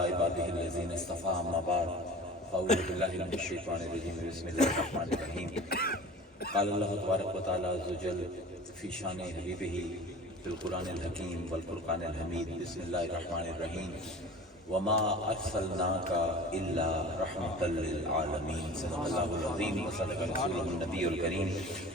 عباده الذين اصطفى أما بعد فأعوذ بالله من الشيطان الرجيم بسم الله الرحمن الرحيم قال الله تبارك وتعالى عز وجل في شان حبيبه في القرآن الحكيم والفرقان الحميد بسم الله الرحمن الرحيم وما أرسلناك إلا رحمة للعالمين صدق الله العظيم وصدق رسوله النبي الكريم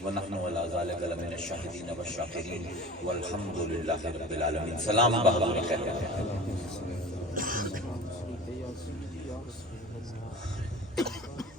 ونحن على ذلك لمن الشاهدين والشاكرين والحمد لله رب العالمين. سلام بہادر خیر.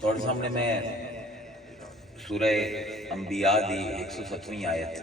تھوڑے سامنے میں سورہ انبیاء دی 107ویں آیت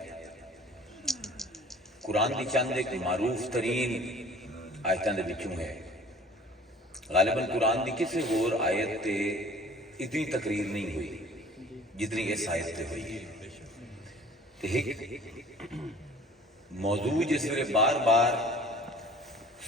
قرآن دی چند ایک معروف ترین آیتاں دے وچوں ہے. غالباً قرآن دی کسی اور آیت تے اتنی تقریر نہیں ہوئی جتنی اس آیت تے ہوئی ہے. تے ایک موضوع جس ویلے بار بار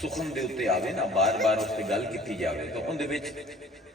سخن دے اتے آوے نا، بار بار اس تے گل کیتی جاوے تو ان دے وچ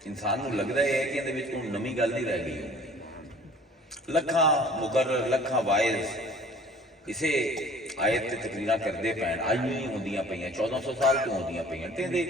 انسان نوں لگدا ہے کہ ان دے وچ کوئی نویں گل نہیں رہ گئی. لکھاں مقرر لکھاں وائز اسے آیت تے تقریراں کردے پین آئیوں ہی ہوندیاں پئیاں 1400 سال تو ہوندیاں پئیاں تے دے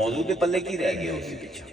موضوع دے پلے کی رہ گیا اس پیچھے.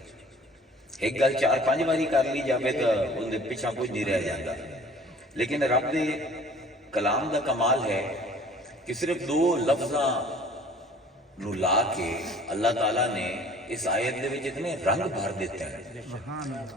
ایک گل 4-5 باری کر لی جاوے تو ان دے پیچھے کچھ نہیں رہ جاتا. لیکن رب دے کلام دا کمال ہے کہ صرف 2 لفظاں نو لا کے اللہ تعالیٰ نے اس آیت دے وچ اتنے رنگ بھر دیتے ہیں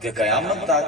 کہ قیامت تک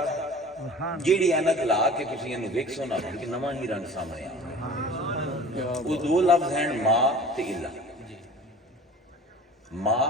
جیڑی اینک لا کے تسی اینو ویکھو نا کہ نواں ہی رنگ سامنے آ. وہ 2 لفظ ہیں ماں تے الا. ماں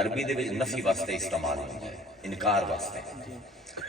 عربی دے وچ نفی واسطے استعمال ہوندا ہے، انکار واسطے،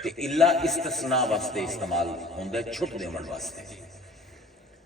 تے الا استثناء واسطے استعمال ہوندا ہے، چھٹ دیون واسطے.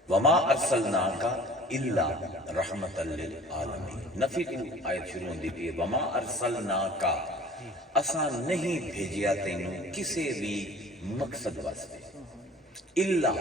وما ارسلناک الا رحمت للعالمین. نفی تو آیت شروع ہوندی پئی ہے وما ارسلناک، اساں نہیں بھیجیا تینوں کسی بھی مقصد واسطے، الا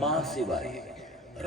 ما سوائے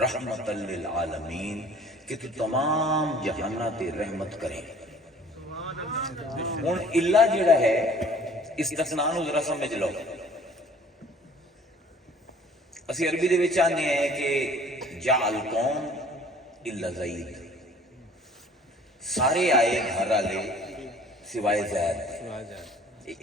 رحمت للعالمین کہ تو تمام جہانہ تے رحمت کرے. ہن الا جڑا ہے استثناء نو ذرا سمجھ لو. اسی عربی دے وچ آنے ہیں کہ جعل قوم الا زید، سارے آئے گھر والے سوائے زید.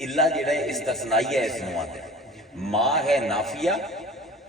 الا جڑا ہے استثنائیہ اس نو آتا ہے. ما ہے نافیہ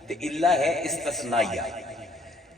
تے الا ہے استثنائیہ،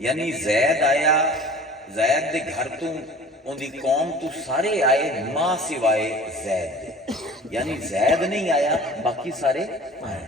یعنی زید آیا، زید دے گھر تو ان دی قوم تو سارے آئے ما سوائے زید دے، یعنی زید نہیں آیا باقی سارے آئے.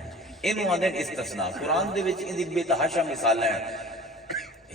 انہوں آدھے استثناء. قرآن دے وچ ان دی بے تحاشا مثال ہیں.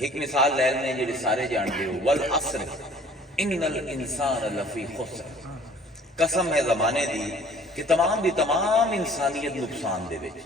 ایک مثال لے لیں جڑے سارے جان دے ہو والعصر ان الانسان لفی خسر. قسم ہے زمانے دی کہ تمام دی تمام انسانیت نقصان دے وچ،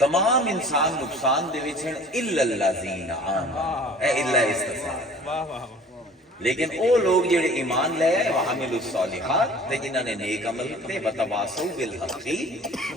تمام انسان نقصان دے وچ ہیں الا الذین آمنوا. اے الا استثناء. لیکن او لوگ جڑے ایمان لے وعملوا الصالحات تے جنہاں نے نیک عمل کیتے وتواصوا بالحق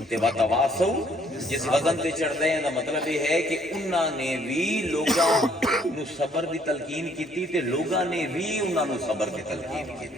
تے وتواصوا جس وزن تے چڑھدے ہیں دا مطلب یہ ہے کہ انہاں نے بھی لوگاں نو صبر دی تلقین کیتی تے لوگاں نے بھی انہاں نو صبر دی تلقین کیتی.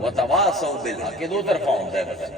وتواصوا بالحق 2 طرفہ ہوندا ہے وزن.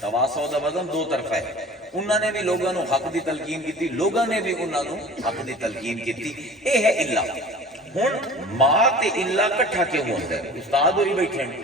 تواصوا دا وزن 2 طرفہ ہے. انہاں نے بھی لوگاں نو حق دی تلقین کیتی، لوگاں نے بھی انہاں نو حق دی تلقین کیتی. اے ہے الا. ہن ما تے الا کٹھا کیوں ہوندا ہے؟ استاد ہوئی بیٹھے ہیں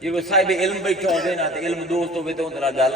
جے وہ صاحب علم بیٹھے ہوندے نا تے علم دوست ہوے تے اوندا گل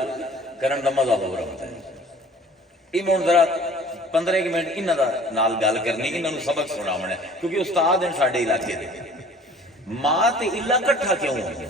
کرن دا مزہ ہو رہا ہوندا ہے. ایمون ذرا 15 منٹ انہاں دا نال گل کرنی، انہاں نوں سبق سناونا ہے کیونکہ استاد ہیں ساڈے علاقے دے. ما تے الا کٹھا کیوں ہوندا ہے؟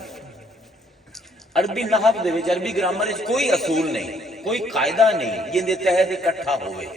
عربی نحو دے وچ عربی گرامر وچ کوئی اصول نہیں، کوئی قاعدہ نہیں جن دے تحت اکٹھا ہوئے.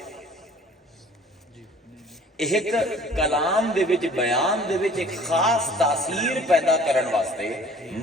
ایک کلام دے وچ بیان دے وچ ایک خاص تاثیر پیدا کرن واسطے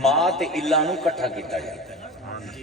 ما تے الا نو اکٹھا کیتا جاتا ہے.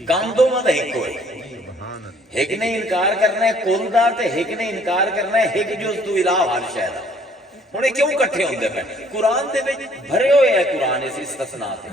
کام دونوں دا ایک ہوئے. ایک نے انکار کرنا ہے کل دا تے ایک نے انکار کرنا ہے ایک جز تو الہ ہر شے دا. ہن یہ کیوں اکٹھے ہوندے پے؟ قرآن دے وچ بھرے ہوئے ہے قرآن اس استثناء تے.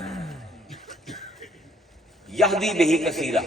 یہدی بہی کثیرہ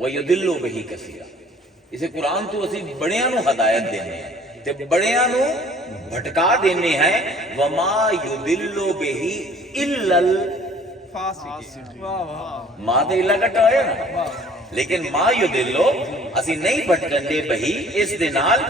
ویضل بہی کثیرہ. اسے قرآن تو اسی بڑیاں نو ہدایت دینے ہیں تے بڑیاں نو بھٹکا دینے ہیں. وما یضل بہی الا الفاسقین. ما دے الا کٹا ہویا نا، لیکن ما یضلو اسی نہیں بھٹکن دے بہی اس دے نال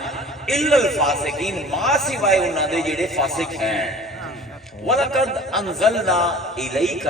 الا الفاسقین، ما سوائے انہاں دے جڑے فاسق ہیں. وَلَقَدْ أَنزَلْنَا إِلَيْكَ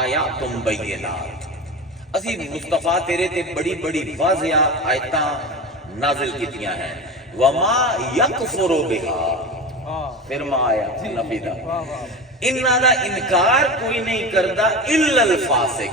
آیَاتٌ بَيِّنَاتٌ، اسی مصطفیٰ تیرے تے بڑی بڑی واضح آیتاں نازل کیتیاں ہیں. وَمَا يَكْفُرُ بِهَا، پھر ما آیا نبی دا، انہاں دا انکار کوئی نہیں کردا الا الفاسق،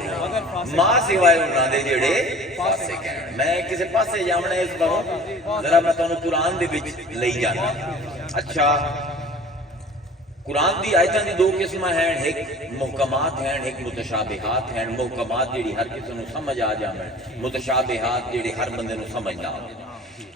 ماں سوائے انہاں دے جڑے فاسق ہیں. میں کسے پاسے جاونا اس بار ذرا میں تانوں قرآن دے وچ لئی جانا. اچھا، قرآن دی آیتاں دی دو قسم ہیں، ایک محکمات ہیں، ایک متشابہات ہیں. محکمات جڑی ہر کسی نو سمجھ آ جاویں، متشابہات جڑی ہر بندے نو سمجھ نہ آویں.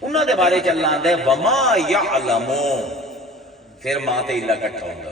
انہاں دے بارے چ اللہ آندا ہے وما یعلمون، پھر ماں تے الا کٹھا ہوندا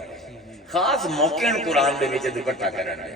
خاص موقع قرآن دے وچ اکٹھا کرن دے.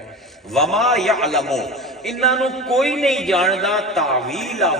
وما یعلمون، انہاں نو کوئی نہیں جاندا تعویلہ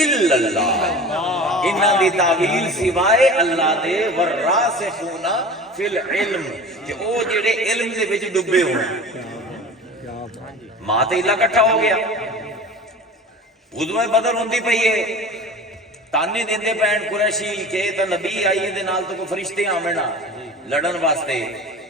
الا اللہ، انہاں دی تعویل سوائے اللہ دے. والراسخون فی العلم، کہ او جڑے علم دے وچ ڈبے ہون. ماں تے الا کٹھا ہو گیا. غزوہ بدر ہوندی پئی ہے، تانے دیندے پین قریشی کہ تے نبی آئیے دے نال تو کوئی فرشتے آویں نا لڑن واسطے،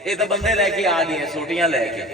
یہ تو بندے لے کے آ گئے سوٹیاں لے کے.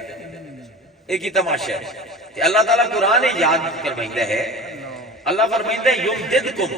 ایک ہی تماشا ہے. اللہ تعالیٰ قرآن یاد فرمائندا ہے، اللہ فرمائندا ہے یمددکم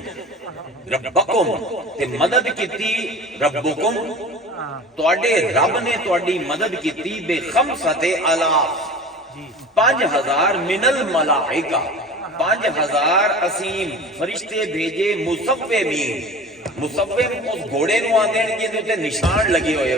ربکم، تے مدد کیتی ربکم، تواڈے رب نے تواڈی مدد کیتی بے خمسۃ آلاف، 5000 من الملائکہ، 5000 اسیم فرشتے بھیجے مصومین. مصوم اس گھوڑے نو آندے نے جے تے نشان لگے ہوئے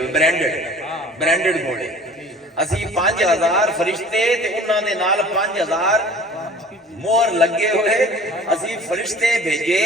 برانڈڈ گھوڑے. اسی 5000 فرشتے تے انہاں دے نال 5000 مہر لگے ہوئے اسی فرشتے بھیجے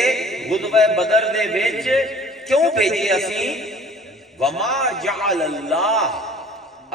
غزوہ بدر دے وچ. کیوں بھیجے اسی؟ وما جعل اللہ،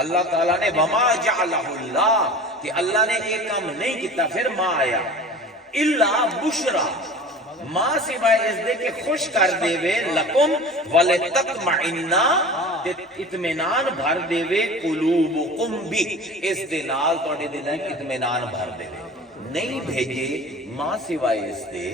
اللہ تعالیٰ نے وما جعلہ اللہ، کہ اللہ نے ایک کام نہیں کیتا. پھر ماں آیا الا بشرا، ماں سوائے اس دے کہ خوش کر دے وے لکم ولتطمئن، تے اطمینان بھر دے وے قلوبکم بھی، اس دے نال تواڈے دلاں اطمینان بھر دے وے. نہیں بھیجے ماں سوائے اس دے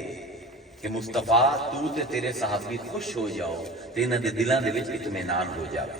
کہ مصطفیٰ تو تے تیرے صحابی خوش ہو جاؤ تے انہاں دے دلاں دے وچ اطمینان ہو جاوے.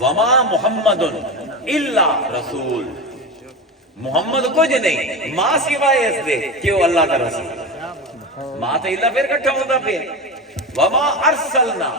وما محمد الا رسول، محمد کچھ نہیں ماں سوائے اس دے کہ وہ اللہ کا رسول. ماں تے اللہ پھر کٹھا ہوتا پہ. وما ارسلنا،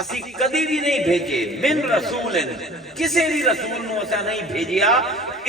اسی کدی بھی نہیں بھیجے من رسول، کسی بھی رسول نو اسا نہیں بھیجیا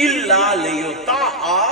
الا لیطاع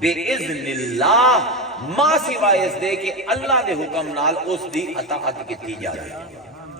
باذن اللہ، ماں سوائے اس دے کہ اللہ دے حکم نال اس دی اطاعت کیتی جائے.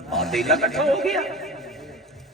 ماں تے اللہ کٹھا ہو گیا.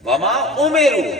وما امروا،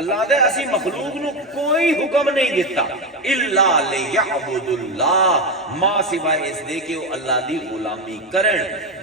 اللہ دے اسی مخلوق نو کوئی حکم نہیں دیتا الا لیعبد اللہ، ماں سوائے اس دے کہ وہ اللہ دی غلامی کرن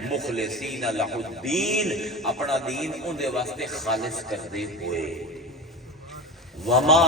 مخلصین لہ الدین، اپنا دین ان دے واسطے خالص کردے ہوئے. وما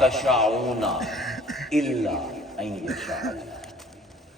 تشاؤون الا ان یشاء اللہ،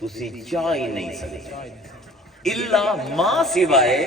تسی چاہ ہی نہیں سکتے الا ماں سوائے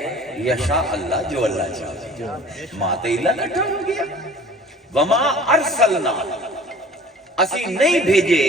یشاء اللہ، جو اللہ چاہے. ماں تے اللہ کٹھا ہو گیا. وما ارسلنا، اسی نہیں بھیجے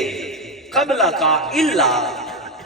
قبل کا الا،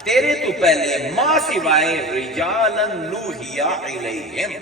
تیرے تو پہلے ماں سوائے رجالا نوحی الیہم،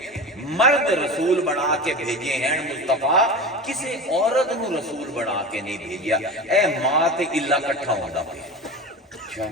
مرد رسول بنا کے بھیجے ہیں مصطفیٰ، کسی عورت نو رسول بنا کے نہیں بھیجیا. اے ماں تے اللہ کٹھا ہوندا پیا.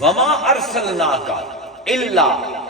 وما ارسلناک الا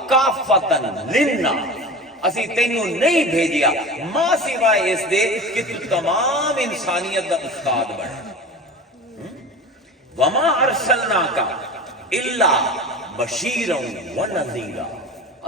کافۃ للناس، اسی تینوں نہیں بھیجیا ماں سوائے اس دے کہ تو تمام انسانیت دا استاد بنے. وما ارسلناک الا بشیرا ونذیرا،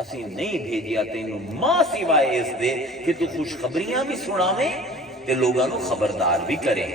اسی نہیں بھیجیا تینوں ماں سوائے اس دے کہ تو خوشخبریاں بھی سناویں تے لوگاں نو خبردار بھی کریں.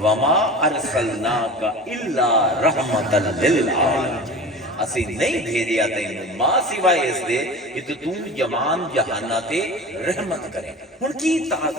وما ارسلناک الا رحمتا للعالمین، اسی نہیں بھیجیا تینوں ماں سوائے اس دے کہ تو جمان جہانا تے رحمت کرے. ہن کی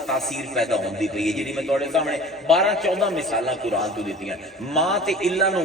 تاثیر پیدا ہوندی پئی ہے جڑی میں تواڈے سامنے 12-14 مثالاں قرآن تو دتیاں ماں تے اللہ نو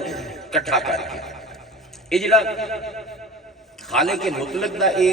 کٹھا کر کے. یہ جڑا خالق مطلق دا اے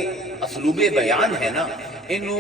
اسلوب بیان ہے نا، اینو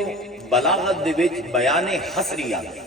بلاغت دے وچ بیان حصری آندے،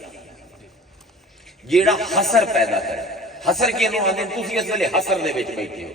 جیڑا حصر پیدا کرے. حصر کے نو آندے تسی اس ویلے حصر دے وچ بیٹھے ہو،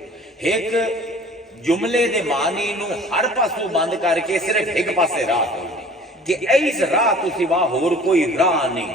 ایک جملے دے معنی نو ہر پاسوں بند کر کے صرف ایک پاسے راہ ہوئی. کہ ایس راہ تو سوا ہور کوئی راہ نہیں،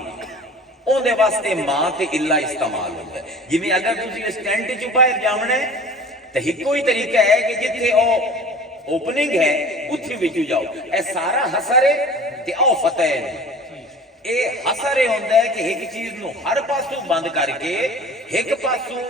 اندر واسطے ماں تے اللہ استعمال ہوتا ہے. جی اگر تسی اس ٹینٹ چ باہر جاونا ہے تو ایک ہی طریقہ ہے کہ جتھے او اوپننگ ہے اتھے وچ جاؤ. اے سارا حسر ہے تے او فتح ہے. اے حسر ہوندا ہے کہ ایک چیز نو ہر پاسوں بند کر کے ایک پاسوں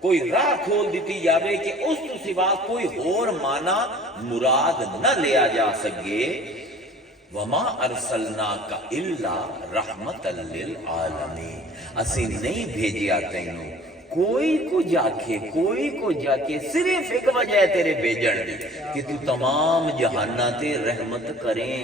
کوئی راہ کھول دیتی جاوے کہ اس تو سوا کوئی اور معنی مراد نہ لیا جا سکے. وما ارسلناک الا رحمت للعالمین، اسی نہیں بھیجیا تینوں کوئی کو جا کے صرف ایک وجہ ہے تیرے بھیجن دی کہ تو تمام جہانہ تے رحمت کریں.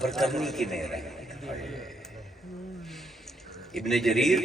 پر کرنی کی نہیں رحمت. ابن جریر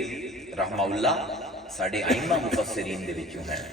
رحمہ اللہ ساڑھے ائمہ مفسرین دے وچوں ہیں.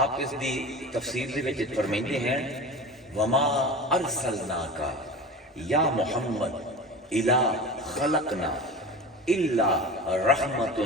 آپ اس دی تفسیر دے وچ فرماندے ہیں وما ارسلناک یا محمد الا خلقنا الا رحمت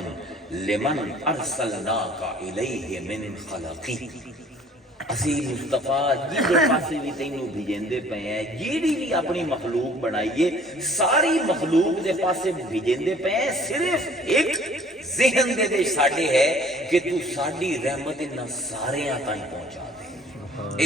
لمن ارسلناک الیہ من خلقی. اسی مصطفیٰ جیڑے پاسے بھی تینوں بھیجندے پے ہیں، جیڑی بھی اپنی مخلوق بنائیے ساری مخلوق دے پاسے بھیجندے پے ہیں، صرف ایک ذہن دے ساڈے ہے کہ تو ساڈی رحمت نہ سارے تائیں پہنچا دے.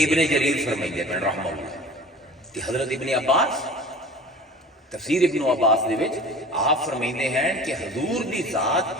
ابن جریر فرمائیے ہیں رحمہ اللہ کہ حضرت ابن عباس تفسیر ابن عباس دے وچ آپ فرمائندے ہیں کہ حضور دی ذات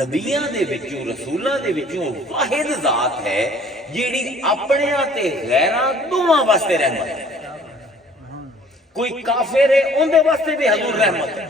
نبیاں دے وچوں رسولاں دے وچوں واحد ذات ہے جیڑی اپنے تے غیراں دوواں واسطے رحمت ہے. کوئی کافر ہے اون دے واسطے بھی حضور رحمت ہے،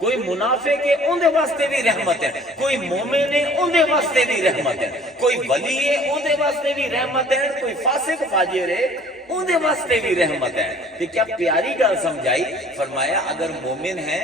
کوئی منافق ہے اون دے واسطے بھی رحمت ہے، کوئی مومن ہے اون دے واسطے بھی رحمت ہے، کوئی ولی ہے اون دے واسطے بھی رحمت ہے، کوئی فاسق فاجر ہے اون دے واسطے بھی رحمت ہے. کہ کیا پیاری گل سمجھائی. فرمایا اگر مومن ہے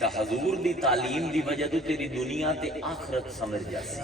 تو حضور دی تعلیم دی وجہ تو تیری دنیا تے آخرت سمجھ جاسی،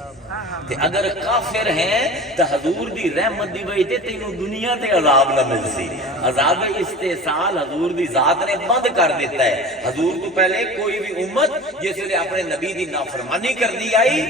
تے اگر کافر ہیں تو حضور دی رحمت دی وجہ تے تینوں دنیا تے عذاب نہ ملسی. عذاب استحصال حضور دی ذات نے بند کر دیتا ہے. حضور تو پہلے کوئی بھی امت جس نے اپنے نبی دی نافرمانی کر دی آئی،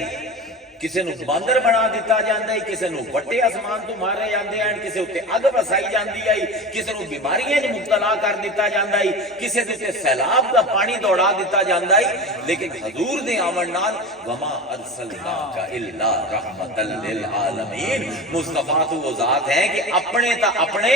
کسی نو باندر بنا دیتا جاندا ہے، کسی نو وٹے آسمان تو مارے جاندے ہیں، کسی اُتے اگ وسائی جاندی آئی، کسی نو بیماریاں میں مبتلا کر دیتا جاندا ہے، کسی دے تے سیلاب دا پانی دوڑا دیتا جاندا ہے. لیکن حضور دے آمن نال وما ارسلناک الا رحمت للعالمین. مصطفیٰ تو وہ ذات ہے کہ اپنے تا اپنے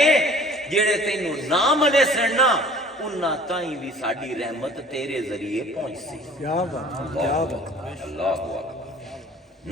جڑے تینوں نہ منے سننا انہاں تائیں بھی ساڈی رحمت تیرے ذریعے پہنچ سی. کیا بات، کیا بات. اللہ اکبر.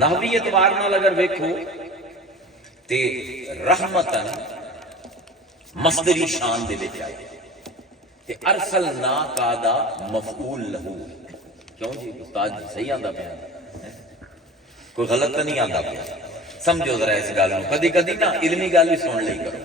نحوی اعتبار نال اگر ویکھو تے رحمتن مصدری شان دے وچ آئی تے ارسلناک دا مفعول لہو. کیوں جی استاد صحیح آندا پیا؟ کوئی غلط تو نہیں آندا پیا؟ سمجھو ذرا اس گل نوں. کدی کدی نا علمی گل بھی سن لئی کرو.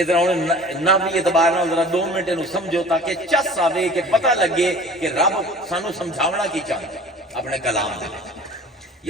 ادھر نحوی اعتبار نال ذرا 2 منٹ نوں سمجھو تاکہ چس آوے کہ پتہ لگے کہ رب سانو سمجھاونا کی چاہندا ہے اپنے کلام دے وچ.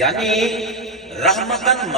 یعنی رحمتن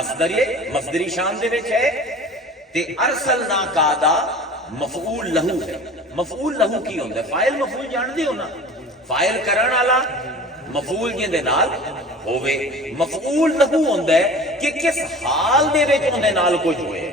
مصدری شان دے وچ ہے تے ارسلناک دا مفعول لہو ہے. مفعول لہو کی ہوندا ہے؟ فاعل مفعول جان دے ہو نا، فاعل کرن والا مفعول جے نال ہوے. مفعول لہو ہوندا ہے کہ کس حال دے وچ اون دے نال کچھ ہوئے.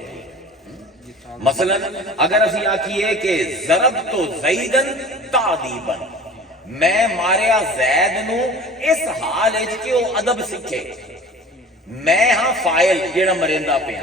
مثلا اگر اسی آکھیے کہ ضربت زیدن تعذیبا، میں ماریا زید نو اس حال ہے کہ وہ ادب سکھے. میں ہاں فائل جیڑا مریندا پیا،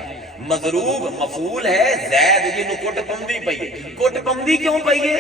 مضروب مفعول ہے زید جنوں کٹ پمدی پئی ہے. کٹ پمدی کیوں پئی ہے؟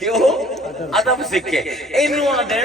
کہ وہ ادب سکھے. اینو آدھے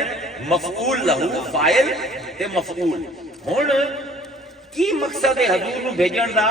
مفعول لہو، فائل تے مفعول. ہن کی مقصد ہے حضور نو بھیجن دا؟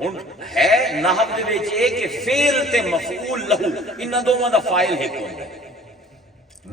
ہن ہے نحو دے وچ اے کہ فعل تے مفعول لہو انہاں دوواں دا فائل ایک ہوندا ہے.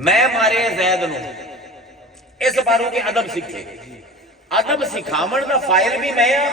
میں مارے زید نو اس باروں کے ادب سکھے. ادب سکھاون دا فائل بھی میں ہاں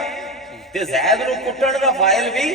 تے زید نو کٹن دا فائل بھی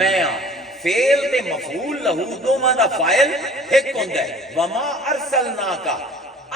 میں ہاں. فعل تے مفعول لہو دوواں دا فائل ایک ہوندا ہے. وما ارسلناک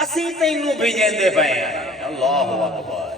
اسی تینوں بھیجندے پے ہیں. اللہ اکبر.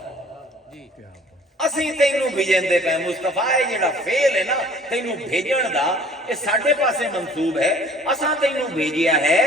اسی تینوں بھیجندے پے. مصطفیٰ جڑا فعل ہے نا تینوں بھیجن دا اے ساڈے پاسے منسوب ہے. اساں تینوں بھیجیا ہے.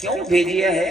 کیوں بھیجیا ہے؟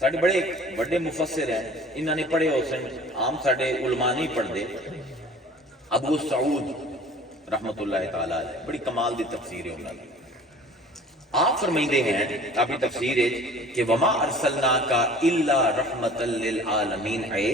ساڈے بڑے بڑے مفسر ہیں، انہوں نے پڑھے ہو سن، عام ساڈے علماء نہیں پڑھتے. ابو سعود رحمت اللہ تعالی علیہ، بڑی کمال دی تفسیر ہے انہوں نے. آپ فرمائندے ہیں اپنی تفسیر ہے کہ وما ارسلناک الا رحمتا للعالمین، اے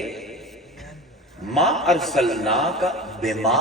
ما ارسلناک بما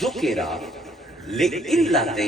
ذکر لعلت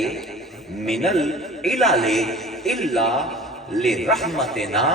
من العلل الا لرحمتنا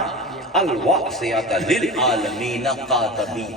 الواسعۃ للعالمین قاطبی.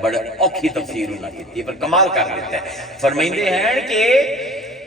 بڑا اوکھی تفسیر انہوں نے کی پر کمال کر دیتا ہے. فرمائندے ہیں کہ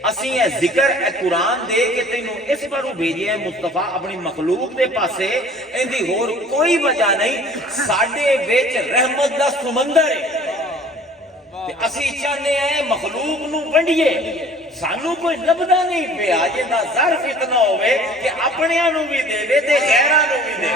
اسی اے ذکر اے قرآن دے کہ تینوں اس پر بھیجے ہیں مصطفیٰ اپنی مخلوق دے پاسے، اندھی اور کوئی وجہ نہیں، ساڈے وچ رحمت دا سمندر ہے. اسی چاہنے ہیں مخلوق نو ونڈیے، سانو کوئی لبدا نہیں پیا جدا ظرف اتنا ہوئے کہ اپنیاں نو بھی دے تے غیراں نو بھی دے.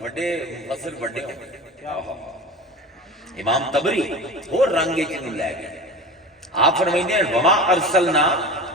بڑے مفسر بڑے امام طبری اور رنگ چنو لے گئے. آپ فرمائیں ہیں وما ارسلنا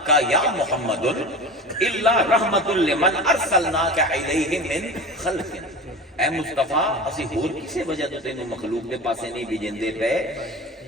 کا یا محمد الا رحمت لمن ارسلنا کا علیہ من خلق. اے مصطفیٰ اسی ہور کسی وجہ تو تینوں مخلوق دے پاسے نہیں بھیجندے پے،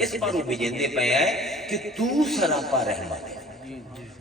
اس پر وہ بھیجندے پے ہیں کہ تو سراپا رحمت ہے.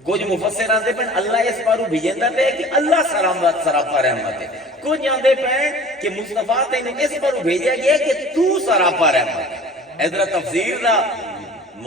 کچھ مفسر آندے پہ اللہ اس پر بھیجندہ پہ کہ اللہ سراپا رحمت ہے. کچھ آندے پہ کہ مصطفیٰ تینوں اس پر بھیجا گیا کہ تو سراپا رحمت ہے. ادھر تفسیر دا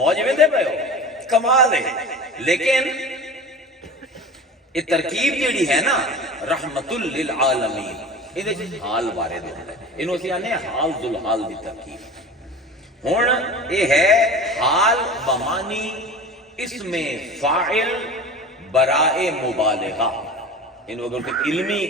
موجود ہے پہ کمال ہے. لیکن یہ ترکیب جیڑی ہے نا رحمت للعالمین، یہ حال وارد ہوتا ہے، انہوں سے آنے حال ذوالحال دی ترکیب. ہون یہ ہے حال بمانی اسم فاعل برائے مبالغہ. انہوں اگر کہ علمی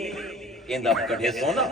اندہ کٹھے سونا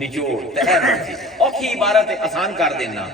نجوڑ تہر مرضی اوکھی عبارت آسان کر دینا.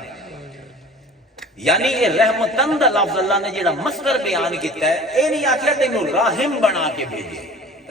یعنی یہ رحمتن دا لفظ اللہ نے جڑا مصدر بیان کیتا ہے، اے نہیں آخر تینوں راہم بنا کے بھیجے.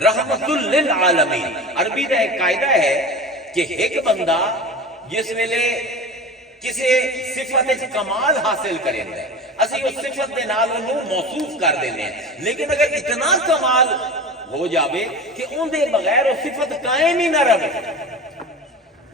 رحمت للعالمین عربی دا ایک قاعدہ ہے کہ ایک بندہ جس ویلے کسی صفت کمال حاصل کریں گے اسی اس صفت دے نال انہوں موصوف کر دینے ہیں، لیکن اگر اتنا کمال ہو جاوے کہ ان دے بغیر وہ صفت قائم ہی نہ رہے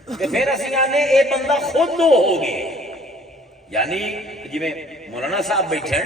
تو پھر اسی آنے اے بندہ خود دو ہوگی. یعنی جی میں مولانا صاحب بیٹھے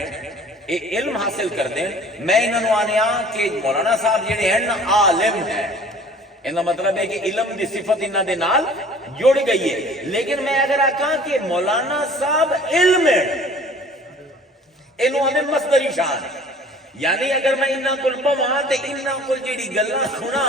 اے علم حاصل کر دیں، میں انہوں آنے کہ مولانا صاحب جڑے ہیں نا عالم ہیں، انہا مطلب ہے کہ علم دی صفت انہا دے نال جوڑ گئی ہے. لیکن میں اگر آکھاں کہ مولانا صاحب علم ہے، انہوں ہمیں مصدری شان، یعنی اگر میں انہا کل پوہاں تے انہا کل جیڑی گلہ سنا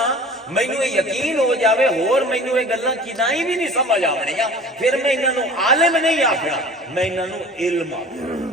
میں انہوں یقین ہو جاوے اور میں انہوں یہ گلہ کدائیں بھی نہیں سمجھ آمنے یا پھر میں انہوں عالم نہیں آکھنا، میں انہوں علم آکھنا.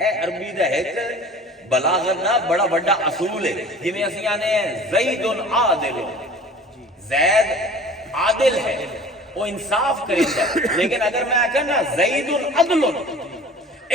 اے عربی دا ہے بلاغت دا بڑا بڑا اصول ہے. جی میں اسی آنے ہیں زید عادل، زید عادل ہے وہ انصاف کریں گا. لیکن اگر میں آکھا نا زید عدل،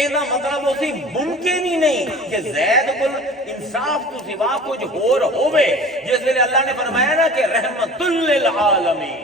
اینا مطلب اسی ممکن ہی نہیں کہ زید کل انصاف کو سوا کچھ ہور ہوئے. جس لئے اللہ نے فرمایا نا کہ رحمت للعالمین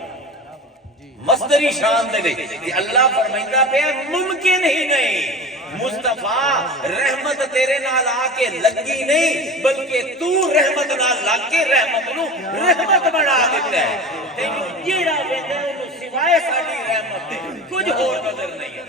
مصدری شان دے لئے کہ اللہ فرمائندہ پہ ممکن ہی نہیں مصطفیٰ رحمت تیرے نال آکے لگی نہیں بلکہ تو رحمت نال لگ کے رحمت نو رحمت بڑھا دیتا ہے. تینوں جیڑا بیندے انہوں سوائے ساڑی رحمت دے کچھ اور نظر نہیں ہے.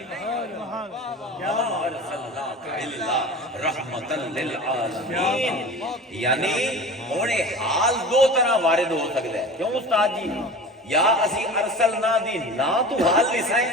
رحمت للعالمین یعنی انہیں حال دو طرح وارد ہو سکتا ہے. کیوں استاد جی؟ یا اسی ارسلنا دی نا تو حال لسائیں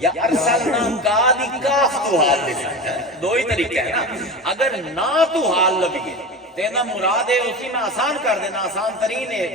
یا ارسلنا کا دی کاف تو حال لسائیں. دو ہی طریقہ ہے نا. اگر نا تو حال لبگے تینا مراد ہے اسی میں آسان کر دینا، آسان ترین ہے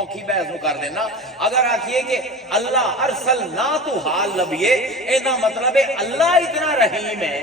اوکھی بحث میں کر دینا. اگر آکھئے کہ اللہ ارسلنا تو حال لبیے اینا مطلب ہے اللہ اتنا رحیم ہے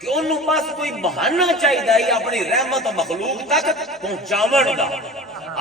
کہ انہوں پاس کوئی بہانہ چاہی دائی اپنی رحمت مخلوق تک پہنچاون دا.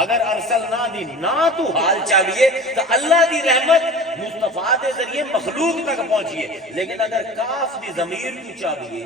اگر ارسلنا دی نا تو حال چاہیے تو اللہ دی رحمت مصطفیٰ دے ذریعے مخلوق تک پہنچیے. لیکن اگر کاف دی ضمیر تو چاہیے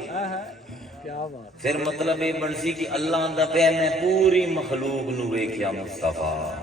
پھر مطلب یہ بنسی کہ اللہ اندہ پہ میں پوری مخلوق نوے کیا مصطفیٰ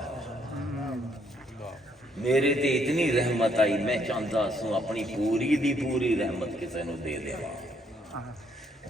میرے تے اتنی رحمت آئی میں چاہتا سوں اپنی پوری دی پوری رحمت کسے نو دے دے.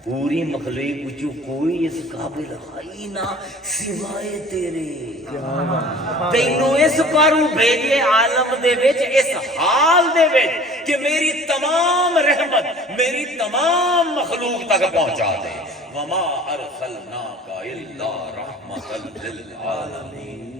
پوری مخلوق وچوں کوئی اس قابل ہے نہ سوائے تیرے تینوں اس پاروں بھیجے عالم دے وچ اس حال دے وچ کہ میری تمام رحمت میری تمام مخلوق تک پہنچا دے وما ارسلناک الا رحمۃ للعالمین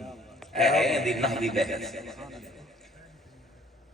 اے دی نحوی بحث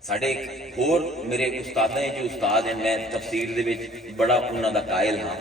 ساڈے ایک اور میرے استاد ہیں جو استاد ہیں میں تفسیر دے وچ بڑا انہاں دا قائل ہاں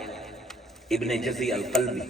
ابن جزی القلبی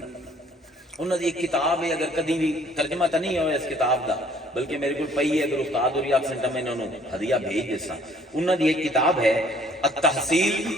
انہاں دی ایک کتاب ہے اگر کدی بھی ترجمہ تو نہیں ہویا اس کتاب دا بلکہ میرے کو پئی ہے اگر استاد اور یا سنٹا میں انہوں نے ہدیہ بھیج دیسا انہاں دی ایک کتاب ہے التحصیل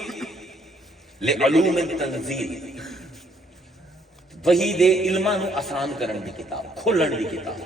لعلوم التنزیل وحی دے علماں نو آسان کرن دی کتاب کھولن دی کتاب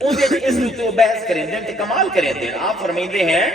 اس تو بحث کریں دیں تو کمال کریں دیں آپ فرمائندے ہیں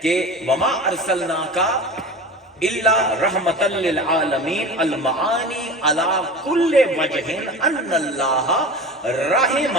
کہ وما ارسلناک الا رحمۃ للعالمین المعانی علی کل وجہ ان اللہ رحم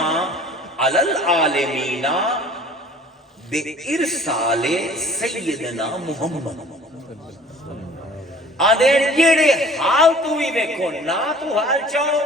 علی العالمین بارسال سیدنا محمد آدھین جیڑے حال تو بھی ویکھو نہ تو حال چاہو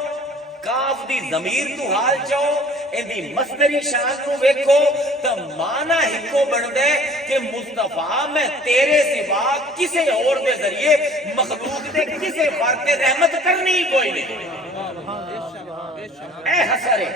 کاف دی ضمیر تو حال چاہو ان دی مصدری شان کو ویکھو تو مانا ہکو بن دے کہ مصطفیٰ میں تیرے سوا کسے اور دے ذریعے مخلوق دے کسے فرد رحمت کرنی کوئی نہیں اے حسرے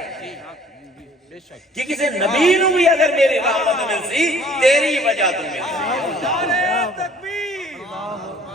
کہ کسے نبی نو بھی اگر میری رحمت مل سی تیری وجہ تو مل سی نعرہ تکبیر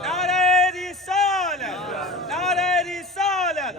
نعرہ رسالت نعرہ رسالت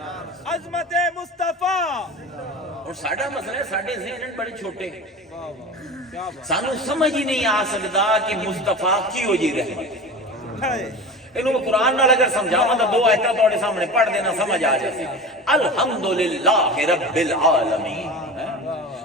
عظمت مصطفیٰ اور ساڑھا مسئلہ ہے ساڑھے ذہن بڑے چھوٹے سانو سمجھ ہی نہیں آ سکتا کہ مصطفیٰ کی ہو جی رحمت انہوں کو قرآن نہ لگر سمجھاؤں تو دو آیتہ توڑے سامنے پڑھ دینا سمجھ آ جاتی الحمدللہ رب العالمین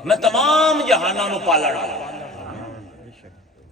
میں تمام جہانوں نو پالن آلا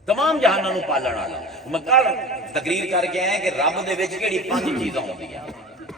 تمام جہانوں نو پالن آلا میں کل تقریر کر کے آیا کہ رب دے وچ کیڑی 5 چیزاں ہوندی ہیں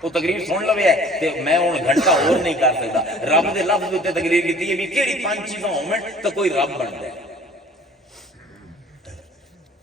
وہ تقریر سن لوے ہے کہ میں ہوں گھنٹہ اور نہیں کر سکتا رب دے لفظ تے تقریر کی ہے بھی کیڑی 5 چیزاں ہوں تو کوئی رب بن جائے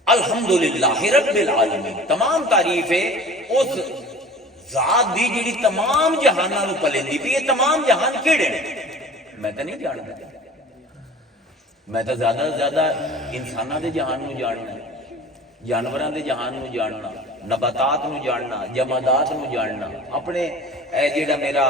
الحمدللہ رب العالمین تمام تعریف ہے اس ذات دی جڑی تمام جہاناں نو پلیندی بھی یہ تمام جہان کیڑے نے میں تو نہیں جانتا میں تو زیادہ سے زیادہ انساناں دے جہان نو جاننا جانوراں دے جہان نو جاننا نباتات نو جاننا جمادات نو جاننا اپنے اے جیڑا میرا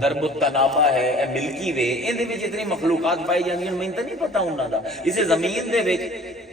درب التنابہ ہے اے ملکی وے ان دے وچ اتنی مخلوقات پائی جاندی ہیں میں تو نہیں پتہ انہاں دا اسے زمین دے وچ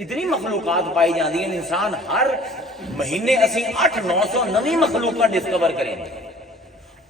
اتنی مخلوقات پائی جاندی ہیں انسان ہر مہینے اسی 800-900 نویں مخلوقات ڈسکور کریں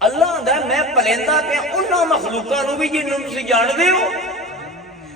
اللہ دا میں پلیندا پہ انہاں مخلوقاں نو بھی جنہاں نو تسی جان دے ہو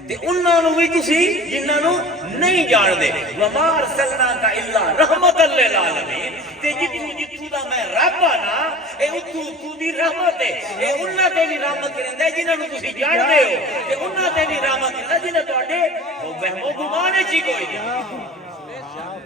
تے انہاں نو بھی تسی جنہاں نو نہیں جان دے وما ارسلناک الا رحمۃ للعالمین تے جتو دا میں رب نا اے اتو دی رحمت ہے اے انہاں تے بھی رحمت کرندا ہے جنہاں نو تسی جان دے ہو تے انہاں تے بھی رحمت کرندا جنہاں تواڈے وہم و گمان وچ ہی کوئی نہیں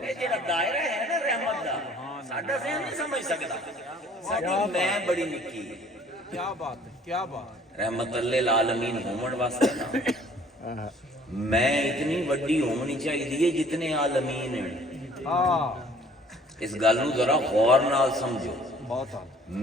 اے جڑا دائرہ ہے نا رحمت دا ساڈا ذہن نہیں سمجھ سکدا ساڈی میں بڑی نکی کیا بات ہے کیا بات رحمت للعالمین ہومن واسطے نا میں اتنی وڈی ہونی چاہیے جتنے عالمین ہیں اس گل نو ذرا غور نال سمجھو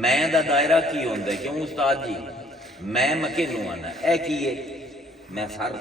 میں دا دائرہ کی ہوندا ہے کیوں استاد جی میں مکے نو آنا اے کی ہے میں سر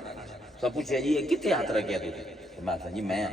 سب پوچھے جی کتے ہاتھ رکھیا تو میں کہا جی میں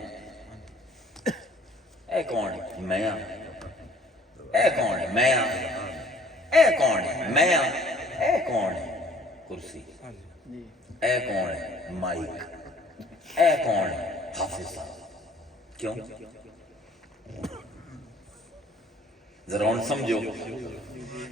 اے کون ہے میں اے کون ہے میں اے کون ہے میں اے کون ہے کرسی اے کون ہے مائک اے کون ہے حافظ صاحب کیوں ذرا ہن سمجھو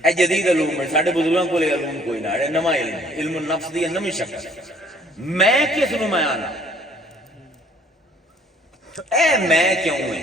اے جدید علوم ہے ساڈے بزرگاں کول علوم کوئی نہ ہے نواں علم علم النفس دی نویں شکل میں کس نو میں آنا اے میں کیوں ہے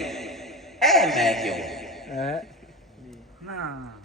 اے میں کیوں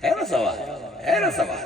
ہے نا سوال ہے نا سوال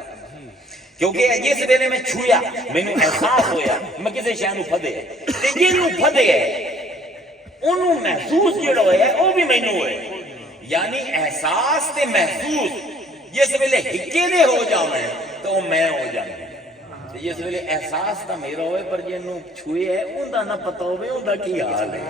کیونکہ جس ویلے میں چھویا مینوں احساس ہویا میں کسی شے نو پھدے تے جنوں پھدے اونوں محسوس جڑا ہویا او بھی مینوں ہوئے یعنی احساس تے محسوس جس ویلے ہکے دے ہو جاویں تو میں ہو جاواں تے جس ویلے احساس تا میرا ہوئے پر جنوں چھوئے ہے اوندا نہ پتہ ہوے اوندا کی حال ہے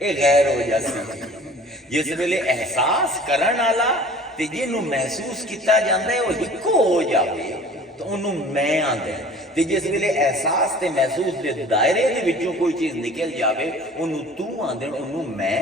اے غیر ہو جاسی جس ویلے احساس کرن والا تے جنوں محسوس کیتا جاندا ہے وہ ایکو ہو جاوے تو انہوں میں آندا ہے، تے جس ویلے احساس تے محسوس دے دائرے دے وچوں کوئی چیز نکل جاوے انہوں تو آندے انہوں میں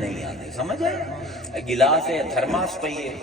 نہیں آندے. سمجھ آئے؟ گلاس ہے، تھرماس پئی ہے،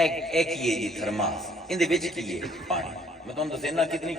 ایک ہی ہے جی تھرماس، ان دے وچ کی ہے پانی. میں تمہیں دسنا کتنی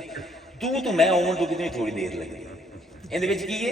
تو میں ہوں تو کتنی تھوڑی دیر لگی. ان دے وچ کی ہے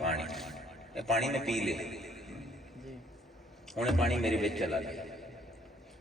پانی. پانی میں پی لے، ہوں پانی میرے وچ چلا گیا،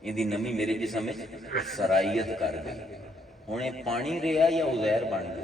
ان دی نمی میرے جسم میں سرائیت کر گئی. ہوں پانی رہا یا عزیر بن گیا؟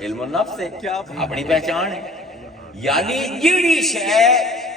علم النفس ہے، اپنی پہچان ہے. یعنی جیڑی شے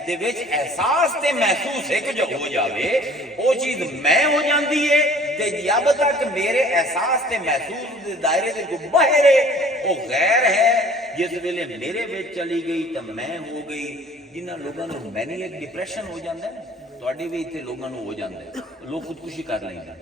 دے وچ احساس تے محسوس ایک جو ہو جاوے وہ چیز میں ہو جاندی ہے، تے جب تک میرے احساس تے محسوس دے دائرے دے کو باہر ہے وہ غیر ہے. جس ویلے میرے وچ چلی گئی تو میں ہو گئی. جنہاں لوگوں کو مینیک ڈپریشن ہو جاتا ہے، تواڈے بھی اتنے لوگوں کو ہو جاتا ہے، لوگ خودکشی کر لیں گے.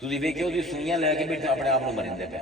تسی ویکھو جی سوئیاں لے کے بیٹھے اپنے آپ کو مرندے پے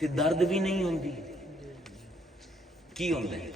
تے درد بھی نہیں ہوندی. کی ہوندا ہے؟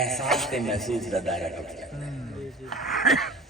احساس تے محسوس دا دائرہ ٹوٹ جاتا ہے،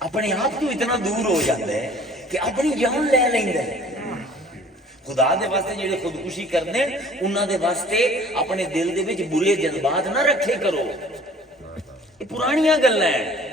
اپنے آپ کو اتنا دور ہو جاتا ہے کہ اپنی جان لے لیندا ہے. خدا دے واسطے جڑے خودکشی کرنے انہاں دے واسطے اپنے دل دے وچ برے جذبات نہ رکھے کرو. یہ پرانیاں گلاں ہیں.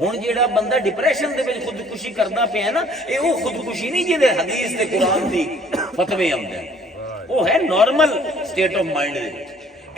ہن جیڑا بندہ ڈپریشن دے وچ خودکشی کردا پیا نا، اے او خودکشی نہیں جے حدیث تے قرآن دی فتوی آندے ہیں، وہ ہے نارمل سٹیٹ آف مائنڈ دے وچ.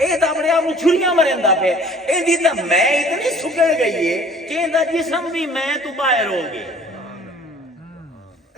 اے تا اپنے آپ کو چھریاں مرندا پیا. اے دی تا میں اتنی سکڑ گئی ہے کہ ایندا جسم بھی میں تو باہر ہو گیا.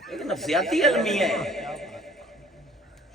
ایک نفسیاتی المیہ ہے.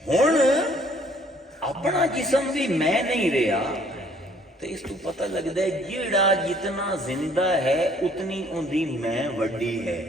ہن اپنا جسم بھی میں نہیں رہا تو اس تو پتہ لگتا ہے جیڑا جتنا زندہ ہے اتنی اندی میں وڈی ہے،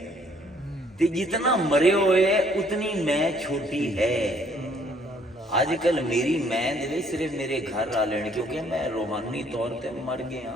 تے جتنا مرے ہوئے اتنی میں چھوٹی ہے. آج کل میری میں دے صرف میرے گھر والے کیونکہ میں روحانی طور تے مر گیا.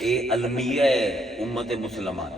اے المیہ ہے امت مسلمان.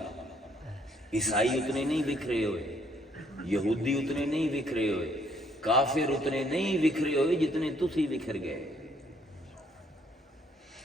عیسائی اتنے نہیں بکھرے ہوئے، یہودی اتنے نہیں بکھرے ہوئے، کافر اتنے نہیں بکھرے ہوئے جتنے تسی بکھر گئے.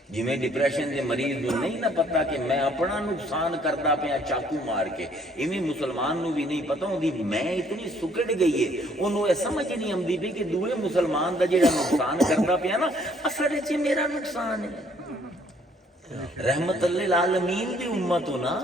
جی میں ڈپریشن دے مریض نو نہیں نہ پتا کہ میں اپنا نقصان کرتا پیا چاقو مار کے، ایویں مسلمان نو بھی نہیں پتا ہوندی میں اتنی سکڑ گئی ہے انہوں یہ سمجھ نہیں آندی بھی کہ دوئے مسلمان دا جڑا نقصان کرتا پیا نا اصل وچ میرا نقصان ہے. رحمت للعالمین دی امت ہو نا،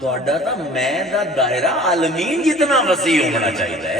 تہاڈا تا میں دا دائرہ عالمین جتنا وسیع ہونا چاہیے.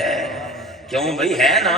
کیوں بھائی ہے نا؟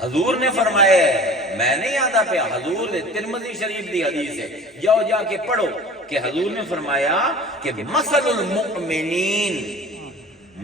حضور نے فرمایا ہے، میں نہیں آتا پیا، حضور نے ترمذی شریف دی حدیث ہے، جاؤ جا کے پڑھو کہ حضور نے فرمایا کہ مثل المؤمنین،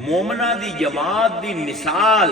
مومنہ دی جماعت دی مثال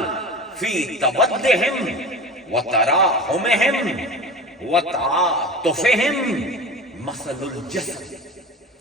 فی تودہم وتراحمہم وتعاطفہم مثل الجسد.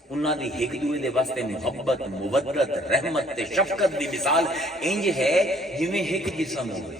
انہاں دی ایک دوسرے دے واسطے محبت، مودت، رحمت تے شفقت دی مثال انج ہے جویں ایک جسم ہوئے.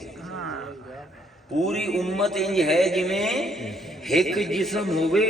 پوری امت انج ہے جویں ایک جسم ہوئے.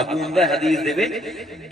اگوں ہوندا حدیث دے وچ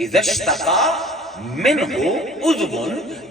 اذا اشتقا منہ عضو،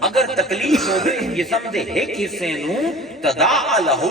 اگر تکلیف ہوئے جسم دے ایک حصے نو تداعى له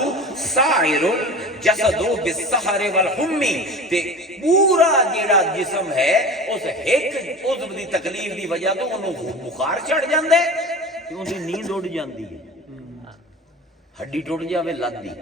سائر الجسد بالسحر والحمی، تے پورا جیڑا جسم ہے اس ایک عضو دی تکلیف دی وجہ تو انہوں بخار چڑھ جاندے تے ان دی نیند اڑ جاندی ہے. ہڈی ٹوٹ جاوے لت دی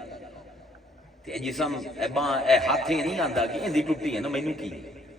تے جسم اے ہاتھ ہی نہیں آندا کہ اندی ٹوٹی ہے نا مینوں کی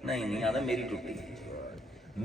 نہیں آندا میری ٹوٹی ہے،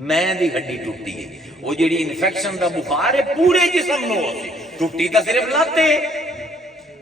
میں دی ہڈی ٹوٹی ہے. وہ جیڑی انفیکشن دا بخار ہے پورے جسم نو ٹوٹی تا صرف لت ہے،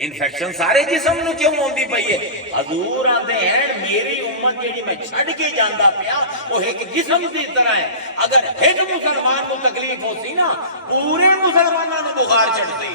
انفیکشن سارے جسم نو کیوں ہوندی پئی ہے؟ حضور آندے ہیں میری امت جیڑی میں چھڈ کے جاندا پیا وہ ایک جسم دی طرح ہے. اگر ایک مسلمان کو تکلیف ہوتی نا پورے مسلمانوں نو بخار چڑھتی.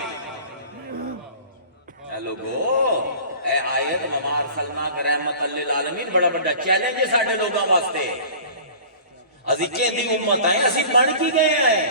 اے لوگو اے آیت وما ارسلناک رحمت للعالمین بڑا بڑا چیلنج ہے ساڈے لوگاں واسطے. اسی کہندی امت ہیں، اسی بن کی گئے ہیں.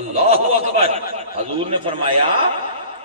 اللہ اکبر. حضور نے فرمایا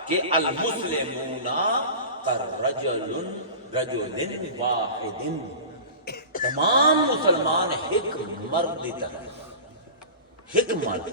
کہ المسلمون کالرجل رجل واحد، تمام مسلمان ایک مرد دی طرح، ایک مرد،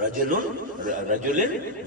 رجل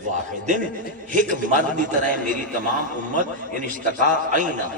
واحد، ایک مرد دی طرح ہے میری تمام امت. ان اشتقا عینہ،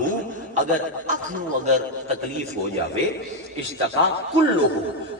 اگر اکھ نو اگر تکلیف ہو جاوے، اشتقا کلہ،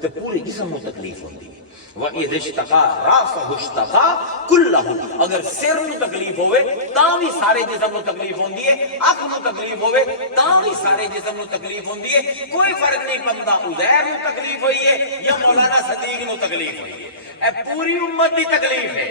تے پورے جسم نو تکلیف ہوندی ہے. وَإِذِ اشْتَقَا رَأْسَهُ اشْتَقَا كُلَّهُ، اگر سر نو تکلیف ہوئے تاں بھی سارے جسم نو تکلیف ہوندی ہے. اکھ نو تکلیف ہوئے تاں بھی سارے جسم نو تکلیف ہوندی ہے. کوئی فرق نہیں پندا عزیر نو تکلیف ہوئی ہے یا مولانا صدیق نو تکلیف ہوئی ہے، اے پوری امت دی تکلیف ہے.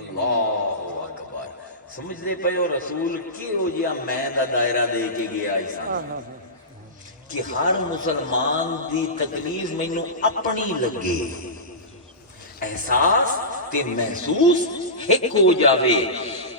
اللہ اکبر. سمجھدے پئے ہو رسول کیہو جہا میں دا دائرہ دے کے گیا انسان کہ ہر مسلمان دی تکلیف مینوں اپنی لگے، احساس تے محسوس ایک ہو جاوے.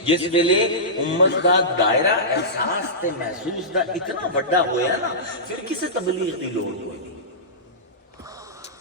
جس ویلے امت دا دائرہ احساس تے محسوس دا اتنا بڑا ہویا نا، پھر کسے تبلیغ دی لوڑ کوئی نہیں،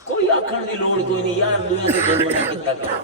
کوئی آکھن دی لوڑ کوئی نہیں. یار دوئے تے ظلم نہ کیتا کرو،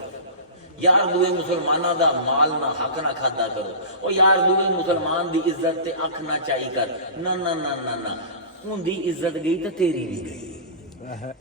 یار دوئے مسلماناں دا مال نہ حق نہ کھادا کرو، او یار دوئے مسلمان دی عزت تے اکھ نہ چائی کر. نہ نہ نہ نہ نہ، ان دی عزت گئی تے تیری بھی گئی،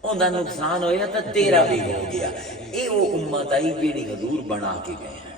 ان دا نقصان ہویا تے تیرا بھی ہو گیا. اے وہ امت آئی جیڑی حضور بنا کے گئے ہیں.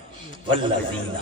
والذین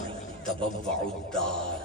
تبوعوا الدار،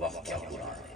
واہ کیا قرآن ہے.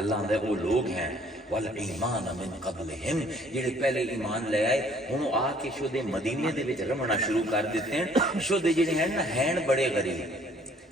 اللہ دے وہ لوگ ہیں والایمان من قبلہم، جڑے پہلے ایمان لے آئے ہن آ کے شودے مدینے دے وچ رہنا شروع کر دیتے ہیں. شودے جڑے ہیں نا ہیں بڑے غریب،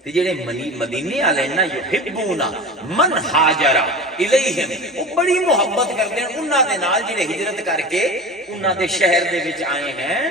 تے جڑے مدینے والے نا یحبون من ہاجر الیہم، وہ بڑی محبت کرتے ہیں انہاں دے نال جڑے ہجرت کر کے انہاں دے شہر دے وچ آئے ہیں.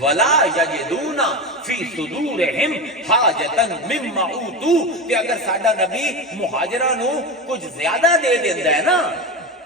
ولا یجدون فی صدورہم حاجتا مما اوتوا، تے اگر ساڈا نبی مہاجراں نو کچھ زیادہ دے دیندا ہے نا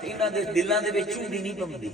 تے انہاں دے دلاں دے وچ چونڈی نہیں پمدی،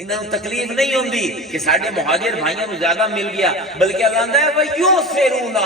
انہاں نو تکلیف نہیں ہوندی کہ ساڈے مہاجر بھائیاں نو زیادہ مل گیا، بلکہ اللہ کہندا ہے وَيُؤْثِرُونَ،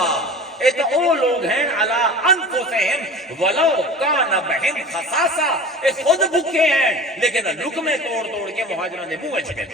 اے تو وہ لوگ ہیں علی انفسہم ولو کان بہم خصاصہ، اے خود بھوکے ہیں لیکن لقمے توڑ توڑ کے مہاجراں دے منہ وچ گئے.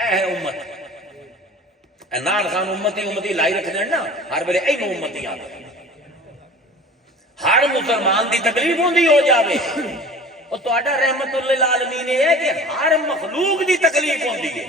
اے ہے امت، اے نال خان امتی لائی رکھ دین نا ہر ویلے اینو امتی آ ہر مسلمان دی تکلیف ہوندی ہو جاوے. اور تہاڈا رحمت للعالمین ہے کہ ہر مخلوق دی تکلیف ہوندی ہے.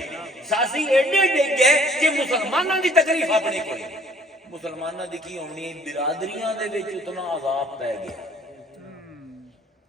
ساسی ایڈے ڈگ گئے کہ مسلماناں دی تکلیف اپنی کوئی، مسلماناں دی کی ہونی برادریاں دے وچ اتنا عذاب پہ گیا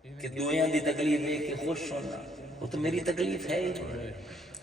کہ دویاں دی تکلیف دیکھ کے خوش ہونا، وہ تو میری تکلیف ہے.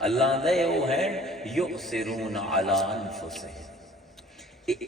اللہ دے وہ ہیں یؤثرون علی انفسہم،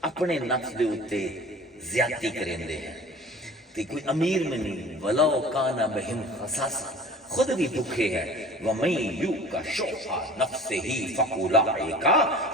اپنے نفس دے اوتے زیادتی کریندے ہیں. تے کوئی امیر میں نہیں، ولو کان بہم خصاصہ، خود بھی بھوکے ہیں. وَمَن یُوقَ شُحَّ نَفْسِهِ فَأُولَٰئِکَ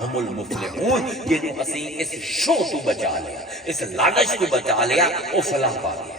هُمُ الْمُفْلِحُونَ، جنہوں اسی اس شو تو بچا لیا، اس لالچ تو بچا لیا، وہ فلاح پا گیا.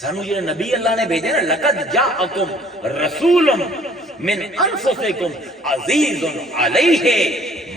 سانو یہ نبی اللہ نے بھیجے نا، لقد جاءکم رسول من انفسکم عزیز علیہ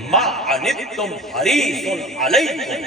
ما عنتم حریص علیکم.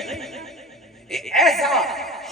ایسا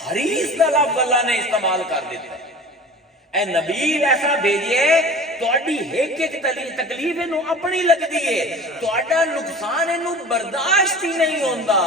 حریص کا لفظ اللہ نے استعمال کر دیتا ہے. اے نبی ایسا بھیجیے تہاڈی ایک ایک تکلیف انہوں اپنی لگدی ہے، تہاڈا نقصان انہوں برداشت ہی نہیں ہوندا.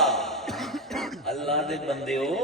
اللہ دے بندے ہو،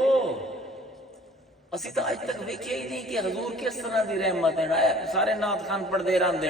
اسی تو آج تک ویکھیا ہی نہیں کہ حضور کس طرح دی رحمت ہے. سارے نعت خان پڑھتے رہندے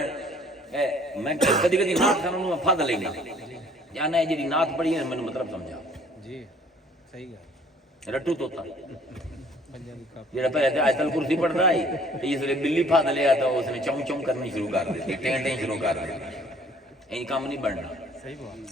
ہیں، میں کدی کدی نعت خان نوں پھد لینا، جانا جی نعت پڑھی ہے مینوں مطلب سمجھا. جی صحیح ہے. رٹو توتا جڑا پہلے آیت الکرسی پڑھتا ہے اس لیے بلی پھد لیا تو اس نے چوں چوں کرنی شروع کر دی، ٹینٹیں شروع کر دی. این کام نہیں بننا.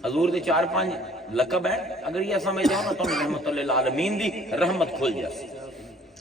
حضور دے 4-5 لقب ہیں، اگر یہ سمجھ جاؤ نا تو رحمت للعالمین دی رحمت کھل جاسی.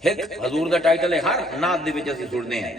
ایک حضور دا ٹائٹل ہے ہر نعت دے وچ اسی سنتے ہیں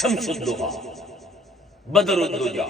شمس الضحیٰ، بدر الدجا،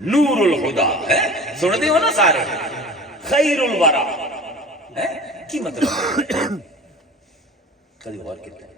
نور الہدا، سنتے ہو نا سارے، خیر الورا. کی مطلب کدی غور کیتا ہے؟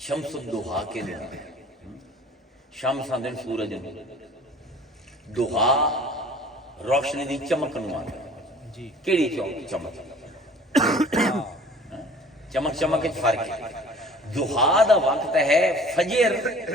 شمس الضحیٰ کے نام ہے. شمس آندے سورج نوں، ضحیٰ روشنی دی چمک نوں آندا. کیڑی چمک؟ چمک چمک فرق ہے. ضحیٰ دا وقت ہے فجر،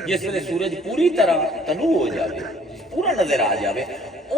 جس ویلے سورج پوری طرح طلوع ہو جاوے، پورا نظر آ جاوے.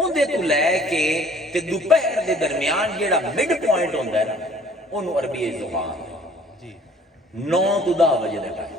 اندے تو لے کے تے دوپہر دے درمیان جیڑا مڈ پوائنٹ ہوندا ہے نا، اونوں عربی ضحیٰ 9 تو 10 بجے دا ٹائم.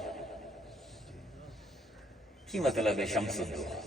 کی مطلب ہے شمس الدوحا؟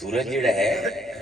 سورج جڑا ہے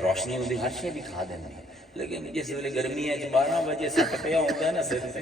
روشنی ہوندی ہر شے دکھا دیندی ہے، لیکن جس ویلے گرمی ہے 12 بجے سٹ پیا ہوتا ہے نا سر تے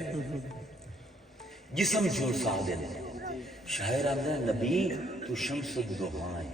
جسم جھلسا دیندے۔ شاعر آندا ہے نبی تو شمس الدوحا ہے،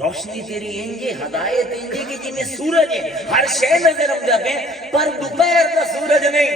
روشنی تیری انجے ہدایت انجے کہ جی میں سورج ہے، ہر شے نظر آندا پے پر دوپہر دا سورج نہیں،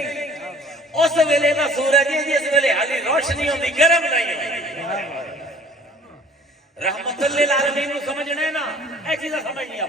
اس ویلے دا سورج ہے جس ویلے حالی روشنی ہوندی گرم نہیں ہوندی۔ رحمت للعالمین نو سمجھنا ہے نا، اے چیزاں سمجھ نہیں آ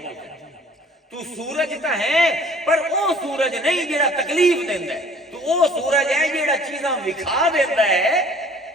تو سورج تا ہے پر او سورج نہیں جڑا تکلیف دیندا ہے، تو او سورج ہے جڑا چیزاں وکھا دیندا ہے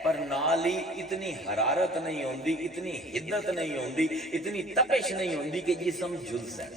پر نال ہی اتنی حرارت نہیں ہوندی، اتنی حدت نہیں ہوندی، اتنی تپش نہیں ہوندی کہ جسم جھلس ہے۔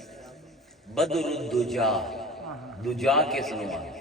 بدر الدجا، دجا کس نو آندے؟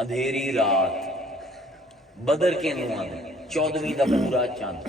اندھیری رات، بدر کے نو آندے 14ویں دا پورا چاند،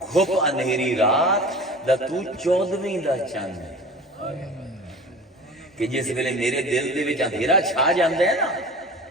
گھپ اندھیری رات دا تو 14ویں دا چاند، کہ جس ویلے میرے دل دے وچ اندھیرا چھا جاندا ہے نا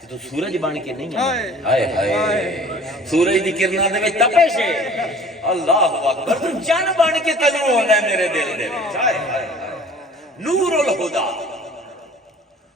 تو سورج بن کے نہیں آندا۔ ہائے ہائے سورج دی کرناں دے وچ تپش ہے، اللہ اکبر، تو چن بن کے طلوع ہوندا ہے میرے دل دے وچ۔ ہائے ہائے نور الہدا،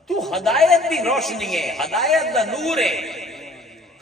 تو ہدایت دی روشنی ہے، ہدایت دا نور ہے۔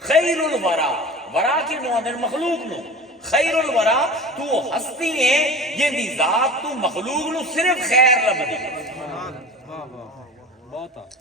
خیر الورا، ورا کی نو اندر مخلوق نو، خیر الورا تو ہستی ہے یہ دی ذات تو مخلوق نو صرف خیر لبدی۔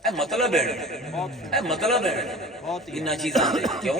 اے مطلب ہے، اے مطلب ہے انہاں چیزاں دے کیوں؟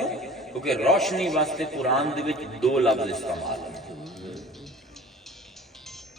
کیونکہ روشنی واسطے قرآن دے وچ 2 لفظ استعمال ہیں۔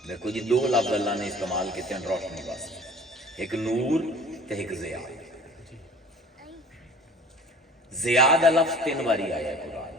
دیکھو جی 2 لفظ اللہ نے استعمال کیتے ہیں روشنی واسطے، ایک نور تے ایک ضیاء۔ ضیاء دا لفظ 3 باری آیا ہے قرآن،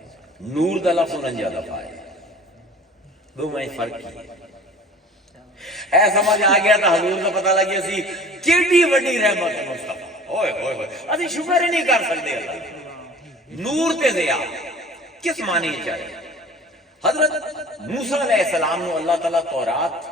نور دا لفظ 49 دفعہ آیا ہے، دو میں فرق کی ہے۔ اے سمجھ آ گیا تھا حضور کا پتہ لگیا سی کیڑی وڈی رحمت مصطفیٰ، اوئے ہوئے ہوئے اسی شکر ہی نہیں کر سکتے اللہ۔ نور تے ضیاء کس معنی چاہے؟ حضرت موسیٰ علیہ السلام نے اللہ تعالیٰ تورات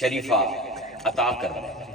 شریفہ عطا کر دیا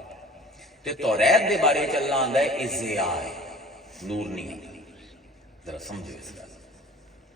تے توریت دے بارے چلنا آندا ہے اس ضیاء ہے، نور نہیں ہے۔ ذرا سمجھو اس کا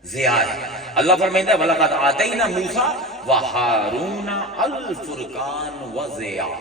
ضیاء ہے۔ اللہ فرمائندا ہے وَلَقَدْ آتَيْنَا مُوسَىٰ وَهَارُونَ الْفُرْقَانَ وَضِيَاءَ،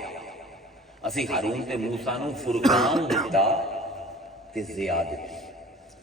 اسی ہارون تے موسیٰ نو فرقان دیتا تے ضیاء دیتی۔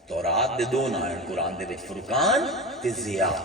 تورات دے 2 نام ہیں قرآن دے وچ، فرقان تے ضیاء۔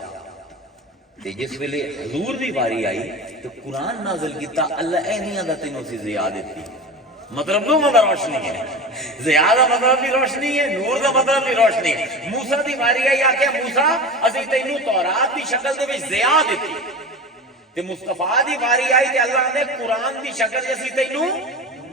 تے جس ویلے حضور دی باری آئی تو قرآن نازل کیتا اللہ اینیاں دا تینوں سی ضیاء دیتی، مطلب دونوں دا روشنی ہے، ضیاء دا مطلب بھی روشنی ہے، نور دا مطلب بھی روشنی ہے۔ موسیٰ دی باری آئی آکھیا موسیٰ اسی تینوں تورات دی شکل دے وچ ضیاء دیتی، تے مصطفیٰ دی باری آئی تے اللہ نے قرآن دی شکل اسی تینوں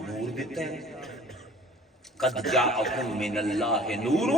نور دیتا ہے۔ قد جاءکم من اللہ نور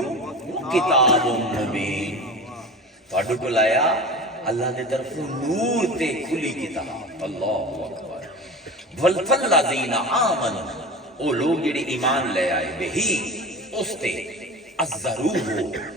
کتاب مبین، تواڈے کول آیا اللہ دے طرف نور تے کھلی کتاب، اللہ اکبر۔ والذین آمنوا، او لوگ جڑے ایمان لے آئے بہی اس تے، عزروہ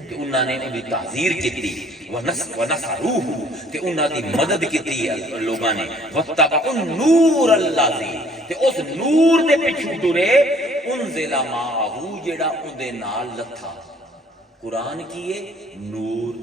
تے انہاں نے بھی تعزیر کیتی، ونصروہ تے انہاں دی مدد کیتی ہے لوگاں نے، واتبعوا النور الذی تے اس نور دے پیچھے ٹرے، انزل معہ جڑا اون دے نال لتھا۔ قرآن کی ہے نور،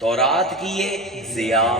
تورات کی ہے ضیاء۔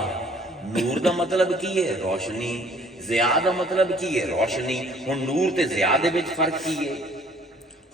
نور دا مطلب کی ہے روشنی، ضیاء دا مطلب کی ہے روشنی۔ ہن نور تے ضیاء دے وچ فرق کی ہے؟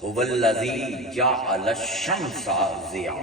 هو الذی جعل الشمس ضیاء،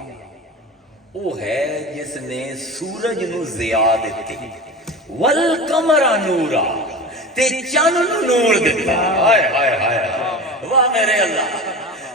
وہ ہے جس نے سورج نو ضیاء دتی، والقمر نورا تے چن نو نور دتا۔ ہائے ہائے ہائے واہ میرے اللہ،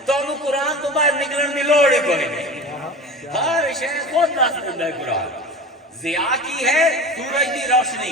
تانوں قرآن تو باہر نکلن دی لوڑ ہی کوئی نہیں، ہر شے خود دس دیندا ہے قرآن۔ ضیاء کی ہے سورج دی روشنی،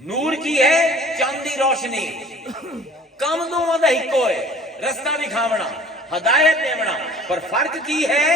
نور کی ہے چند دی روشنی، کام دونوں دا ہکو ہے، رستہ دکھاونا، ہدایت دیونا، پر فرق کی ہے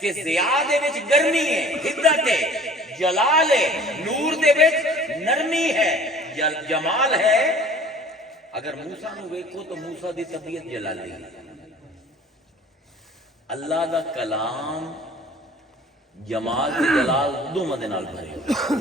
کہ ضیاء دے وچ گرمی ہے، حدت ہے، جلال ہے، نور دے وچ نرمی ہے، جمال ہے۔ اگر موسیٰ نو ویکھو تو موسیٰ دی طبیعت جلالی ہے، اللہ دا کلام جمال تے جلال دونوں دے نال بھرے ہو۔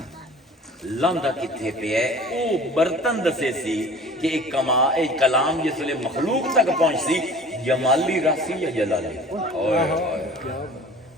لاندا کتھے پہ ہے؟ او برتن دسے سی کہ ایک کلام جس لئے مخلوق تک پہنچ سی، جمالی رسی یا جلالی؟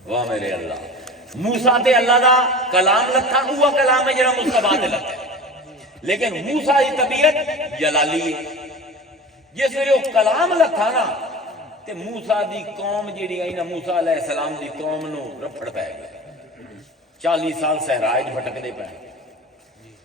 واہ میرے اللہ، موسیٰ تے اللہ دا کلام لتھا ہوا کلام ہے جڑا مصطفیٰ تے لتھا ہے، لیکن موسیٰ دی طبیعت جلالی ہے. جس ویلے وہ کلام لتھا نا تے موسیٰ دی قوم جیڑی آئی نا، موسیٰ علیہ السلام دی قوم نو رپڑ پہ گئے. 40 سال صحرائے وچ بھٹکدے پے،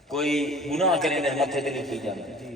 کوئی گناہ کریں دے متھے تے لکھی جاندے،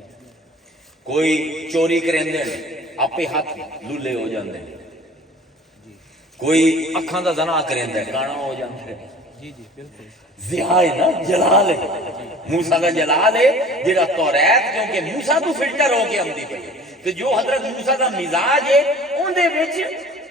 کوئی چوری کریں دے آپے ہاتھ لولے ہو جاندے، کوئی اکھاں دا زنا کریں دے کانا ہو جاندے. زہا ہے نا، جلال ہے، موسیٰ دا جلال ہے جڑا توریت کیونکہ موسیٰ تو فلٹر ہو کے آندی پئی ہے، تو جو حضرت موسیٰ دا مزاج ہے ان دے وچ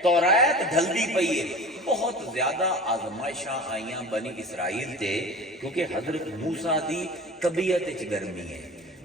توریت ڈھلدی پئی ہے. بہت زیادہ آزمائشاں آئیاں بنی اسرائیل تے کیونکہ حضرت موسیٰ دی طبیعت وچ گرمی ہے.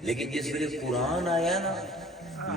لیکن جس ویلے قرآن آیا نا،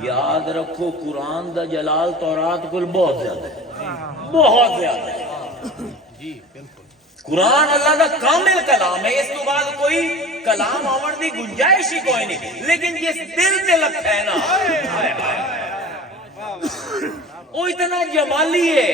یاد رکھو قرآن دا جلال تورات کل بہت زیادہ ہے، بہت زیادہ ہے. قرآن اللہ دا کامل کلام ہے، اس تو بعد کوئی کلام آور دی گنجائش ہی کوئی نہیں. لیکن جس دل تے لگتا ہے نا، وہ اتنا جمالی ہے،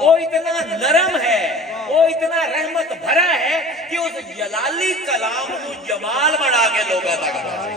وہ اتنا نرم ہے، وہ اتنا رحمت بھرا ہے کہ اس جلالی کلام کو جمال بنا کے لوگوں تک پہنچے.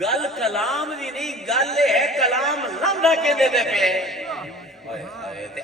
گل کلام بھی نہیں، گل ہے کلام لمبا کے دے دے پہ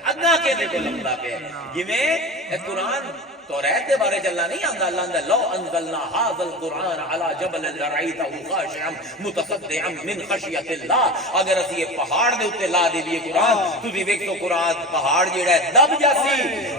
اگا کے دے کو لمبا پہ. جویں قرآن توریت دے بارے چلا نہیں آندا، اللہ نے لو انزلنا هذا القرآن على جبل لرأيته خاشعا متصدعا من خشیت اللہ. اگر اسی یہ پہاڑ دے اوتے لا دے یہ قرآن، تسی ویکھو قرآن پہاڑ جڑا ہے دب جاسی،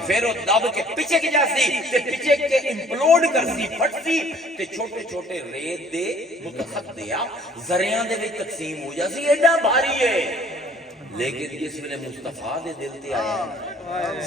پھر وہ دب کے پیچھے کی جاسی تے پیچھے کے امپلوڈ کرسی، پھٹسی تے چھوٹے چھوٹے ریت دے متصدع ذریاں دے وچ تقسیم ہو جاسی. ایڈا بھاری ہے. لیکن جس ویلے مصطفیٰ دے دل تے آیا،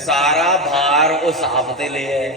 سارا بھار اس آپ تے لے آئے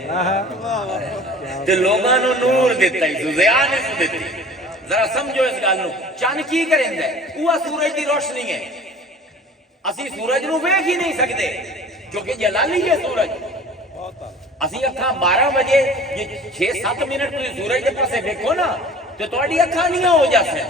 تے لوگاں نو نور دیتا ہی زیاں نہیں دیتی. ذرا سمجھو اس گل نو. چند کی کریں دے؟ وہ سورج دی روشنی ہے. اسی سورج نو ویکھ ہی نہیں سکتے کیونکہ جلالی ہے سورج. اسی اکھاں 12 بجے یہ 6-7 منٹ تسی سورج دے پاسے ویکھو نا تے تہاڈی اکھاں نہیں ہو جاسے.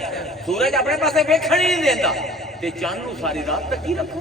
سورج اپنے پاسے ویکھن ہی نہیں دیندا. تے چاند نو ساری رات تک ہی رکھو.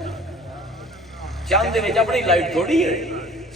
چاند دے وچ اپنی لائٹ تھوڑی ہے.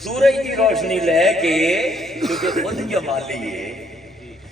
سورج کی روشنی لے کے کیونکہ خود جمالی ہے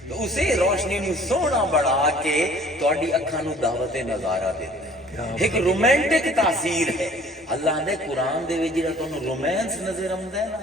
تو اسے روشنی نو سونا بڑھا کے تہاڈی اکھاں نو دعوت نظارہ دیتا ہے. ایک رومانٹک تاثیر ہے. اللہ نے قرآن دے وچ جڑا تانوں رومانس نظر آوندا ہے نا،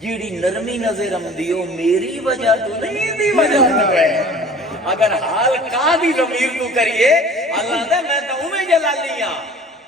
جیڑی نرمی نظر آندی او میری وجہ تو نہیں، دی وجہ تو ہے. اگر حال کا دی ضمیر تو کریے، اللہ دے میں تو اوویں جلالی ہاں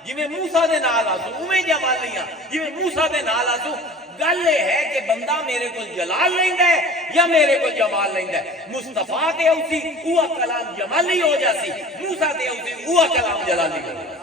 جویں موسیٰ دے نال آسو، اوویں جمالی ہاں جویں موسیٰ دے نال آسو. گل یہ ہے کہ بندہ میرے کو جلال لیندا ہے یا میرے کو جمال لیندا ہے. مصطفیٰ تے اوسی اوہ کلام جمالی ہو جاسی، موسیٰ تے اوسی اوہ کلام جلالی ہو جاسی.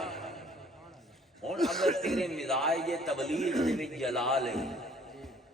ہن اگر تیرے مزاج تبلیغ دے وچ جلال ہے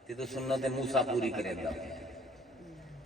تے تو سنت موسیٰ پوری کریندا،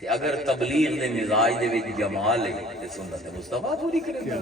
تے اگر تبلیغ دے مزاج دے وچ جمال ہے تے سنت مصطفیٰ پوری کریندا.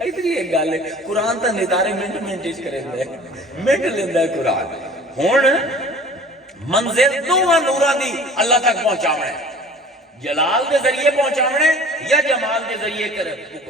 اتنی ایک گل ہے. قرآن تا ندارے منٹ منٹ اس کریندا ہے، منٹ لیندا ہے قرآن. ہن منزل دوواں نوراں دی اللہ تک پہنچاونا ہے. جلال دے ذریعے پہنچاونا ہے یا جمال دے ذریعے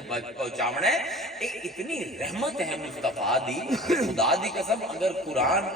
پہنچاونا ہے. ایک اتنی رحمت ہے مصطفیٰ دی، خدا دی قسم. اگر قرآن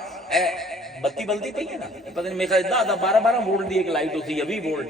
بتی بلتی پئی ہے نا، پتہ نہیں میرے خیال 12 وولٹ دی ایک لائٹ ہوتی ہے، 20 وولٹ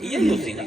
یہ ہوتی نا،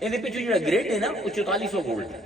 یہ پیچھے جو گریڈ ہے نا وہ 4400 وولٹ ہے.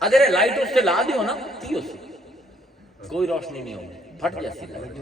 اگر لائٹ اس سے لا دیو نا کی ہو سی کوئی روشنی نہیں ہوگی، پھٹ جاتی لائٹ.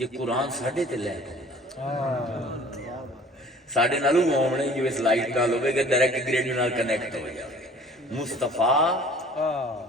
یہ قرآن ساڈے تے لے ساڈے نالوں ہونے جو اس لائٹ نال ہوے کہ ڈائریکٹ گریڈ نال کنیکٹ ہو جائے. مصطفیٰ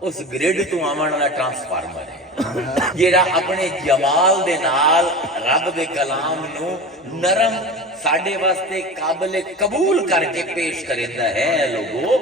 اس گریڈ تو آون والا ٹرانسفارمر ہے جیڑا اپنے جمال دے نال رب دے کلام نو نرم ساڈے واسطے قابل قبول کر کے پیش کریندا ہے. لوگو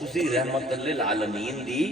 تسی رحمت للعالمین دی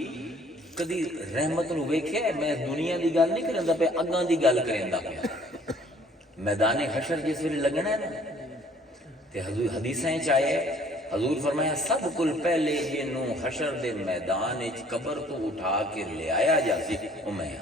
کدی رحمت نو ویکھیا؟ میں دنیا دی گل نہیں کریندا پیا، اگاں دی گل کریندا پیا. میدان حشر جس ویلے لگنا ہے نا تے حضور حدیثاں وچ آئے، حضور فرمایا سب کل پہلے جنوں حشر دے میدان وچ قبر تو اٹھا کے لے آیا جاسی او میں.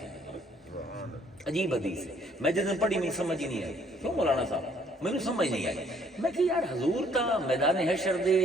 عجیب حدیث ہے. میں جس دن پڑھی نہیں سمجھ ہی نہیں آئی. کیوں مولانا صاحب مینوں سمجھ نہیں آئی. میں کہ یار حضور تا میدان حشر دے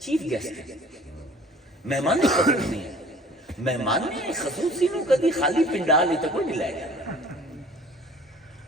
چیف گیسٹ ہیں، مہمان خصوصی ہیں. مہمان خصوصی نو کدی خالی پنڈال ہی تو کوئی نہیں لے جاتا.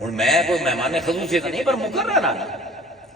ہوں میں کوئی مہمان خصوصی تو نہیں پر مقرر آ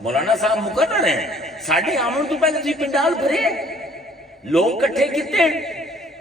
مولانا صاحب مقرر ہیں ساڈے آمن تو پہلے تھی پنڈال بھرے لوگ کٹھے کیتے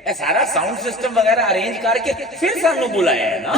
اے سارا ساؤنڈ سسٹم وغیرہ ارینج کر کے پھر سانو بلایا ہے نا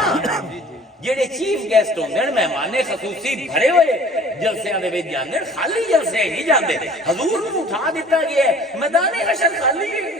جڑے چیف گیسٹ ہوندے مہمان خصوصی بھرے ہوئے جلسیاں دے وچ جاندے خالی جلسے نہیں جاندے حضور نوں اٹھا دیتا گیا ہے میدان حشر خالی ہے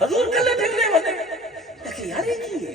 حضور کلے پھرنے والے کہ یار یہ کی ہے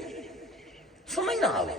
سمجھ نہ آوے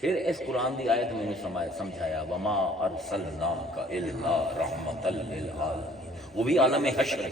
پھر اس قرآن دی آیت میں نے سمجھایا وما ارسلناک الا رحمتا للعالمین وہ بھی عالم حشر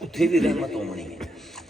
اتھے بھی رحمت ہونی ہے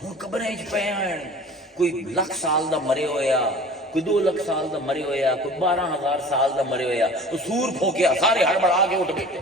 ہن قبریں وچ پے ہیں کوئی 1,00,000 سال دا مرے ہویا کوئی 2,00,000 سال دا مرے ہویا کوئی 12,000 سال دا مرے ہویا سور پھونکیا سارے ہڑبڑا کے اٹھ بیٹھے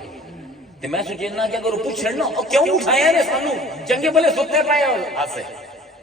تے میں سوچنا کہ اگر پوچھن نا کیوں اٹھایا نے سانو چنگے بھلے ستے پے آسے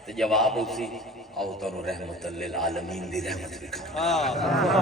تے جواب اسی او تو رحمت للعالمین دی رحمت دکھا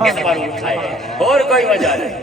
اس بار اٹھائے اور کوئی وجہ نہیں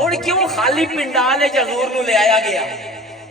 اور کیوں خالی پنڈال ہے حضور نو لے آیا گیا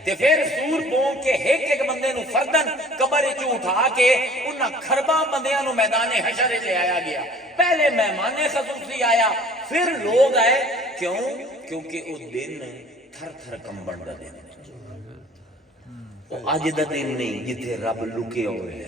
تے پھر سور بون کے ایک بندے نو فردن قبر چ اٹھا کے انہاں کھرباں بندیاں نو میدان حشر لے آیا گیا پہلے مہمان خصوصی آیا پھر لوگ آئے کیوں کیونکہ وہ دن تھر تھر کمبن دا دن وہ اج دا دن نہیں جتھے رب لکے ہوئے ہے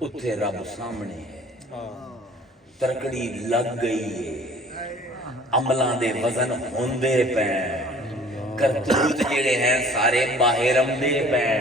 اتھے رب سامنے ہے ترکڑی لگ گئی ہے عملاں دے وزن ہوندے پین کرتوت جڑے ہیں سارے باہر آمدے پین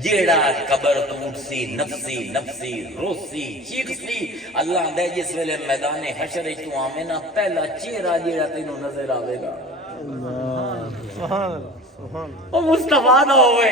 جیڑا قبر ٹوٹ سی نفسی نفسی روسی چیخسی اللہ دے جس ویلے میدان حشر تو آوے نا پہلا چہرہ جیڑا تینوں نظر آوے گا وہ مصطفیٰ نہ ہوئے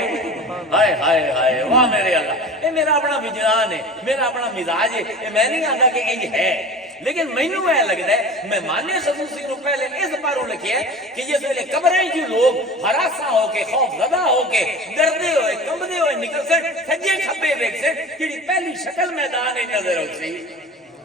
ہائے ہائے ہائے واہ میرے اللہ یہ میرا اپنا وجدان ہے میرا اپنا مزاج ہے یہ میں نہیں آتا کہ انج ہے لیکن مینوں یہ لگتا ہے مہمان خصوصی نو پہلے اس باروں لکھے ہے کہ جس ویلے قبریں جو لوگ ہراساں ہو کے خوف زدہ ہو کے ڈردے ہوئے کمبدے ہوئے نکل سے سجے کھبے ویکھ سے جڑی پہلی شکل میدان نظر ہوسی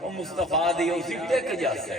وہ مصطفیٰ دی اسی ٹک جاسے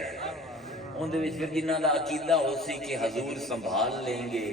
ان دے وچ پھر جنہاں دا عقیدہ ہوسی کہ حضور سنبھال لیں گے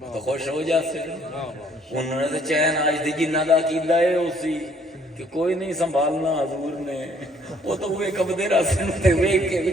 تو خوش ہو جاسے انہوں نے تو چین آج دی جنہاں دا عقیدہ ہے اسی کہ کوئی نہیں سنبھالنا حضور نے وہ تو ہوئے کبدے راسے نتے ہوئے کے بھی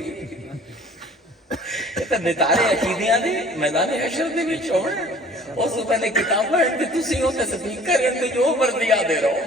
یہ تو نتارے عقیدیاں دی میدان حشر دے بھی چھوڑ اس سے پہلے کتاب پڑھتے تسی ہوتے سپیک کریں جو مرضی آدے رہو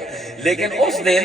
لیکن اس دن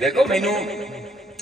دیکھو مینوں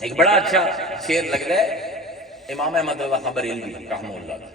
ایک بڑا اچھا شعر لگ رہا ہے امام احمد رضا بریلوی رحمہ اللہ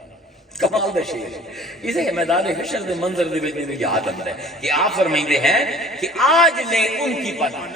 کمال دا شعر ہے اسے میدان حشر دے منظر دے وچ مینوں یاد آندا ہے کہ آپ فرمائندے ہیں کہ آج لے ان کی پناہ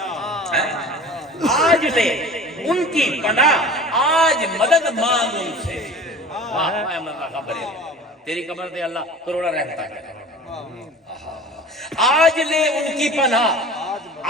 آج لے ان کی پناہ آج مدد مانگ ان سے واہ احمد رضا بریلوی تیری قبر دے اللہ کروڑا رحمت کرے آج لے ان کی پناہ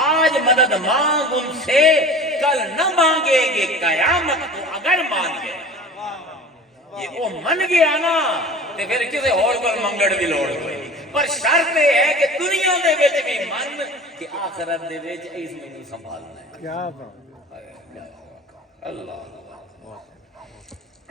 آج مدد مانگ ان سے کل نہ مانگے گے قیامت کو اگر مان گئے یہ وہ من گیا نا تے پھر کسے اور کو منگڑ دی لوڑ کوئی پر شرط یہ ہے کہ دنیا دے وچ بھی من کہ آخرت دے وچ اس مینوں سنبھالنا ہے کیا بات اللہ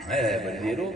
ہے بڑی رو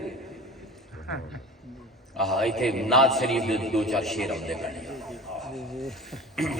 ایتھے نعت شریف دے 2-4 شعر آندے پنے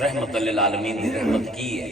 رحمت للعالمین دی رحمت کی ہے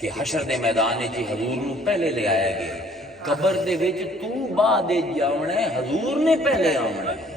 کہ حشر دے میدان وچ حضور نو پہلے لے آیا گیا قبر دے وچ تو بعد جاونا ہے حضور نے پہلے آونا ہے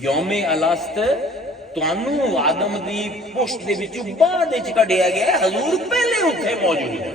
یوم الست تانوں آدم دی پشت دے وچ بعد وچ کڈیا گیا ہے حضور پہلے اوتھے موجود ہے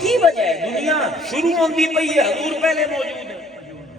کی وجہ ہے دنیا شروع ہوندی پئی ہے حضور پہلے موجود ہے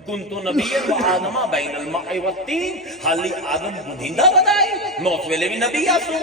کنت نبی و آدم بین الماء والطین حالی آدم بدھیندا بتائے میں اس ویلے بھی نبی آسوں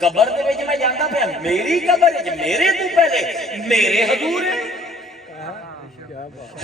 قبر دے وچ میں جاندا پیا میری قبر وچ میرے تو پہلے میرے حضور ہے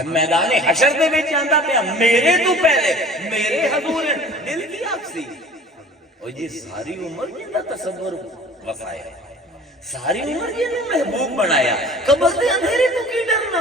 میدان حشر دے وچ جاندا پیا میرے تو پہلے میرے حضور ہے دل کی آکسی اور یہ ساری عمر جندا تصور وسایا ساری عمر جنوں محبوب بنایا قبر دے اندھیرے تو کی ڈرنا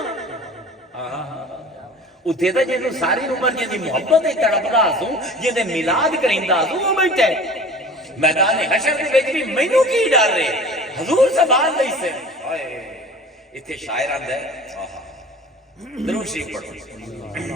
اتھے تا جنوں ساری عمر جن دی محبت تڑپدا سوں جن دے میلاد کریندا سوں وہ بیٹھا ہے میدان حشر دے وچ بھی مینوں کی ڈر رہے حضور سنبھال لئی سے اتھے شاعر آندا ہے درود شریف پڑھو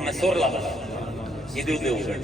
میں سر لا یہ دے اوپر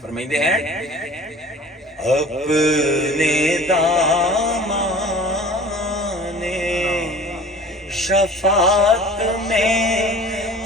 فرمائندے ہیں اپنے دامان شفاعت میں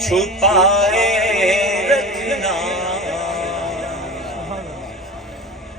چھپائے رکھنا.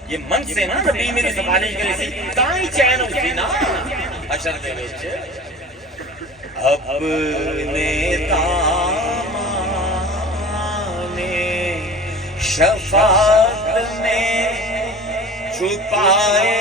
یہ من سے نا نبی میری سفارش کرے سی تاں ہی چین ہوتی نا حشر دے وچ. اپنے دامان شفاعت میں چھپائے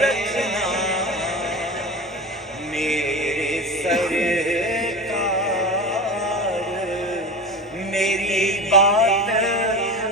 رکھنا. میرے سرکار میری بات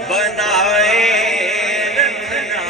بنائے رکھنا.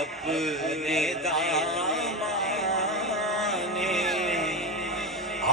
اپنے دامان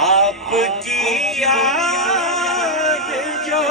آپ کی یاد جو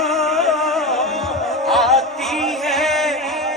آتی ہے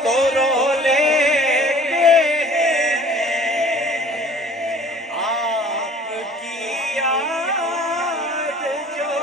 تو رو لیتے ہیں. آپ کی یاد جو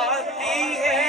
آتی ہے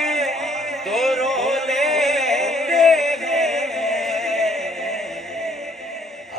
تو رو لیتے ہیں.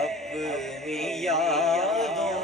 اپنی یادوں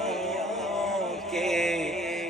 کے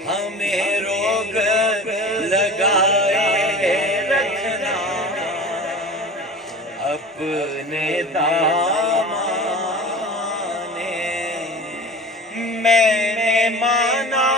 ہمیں روگ لگائے رکھنا. اپنے دامان میں نے مانا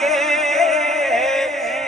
کہ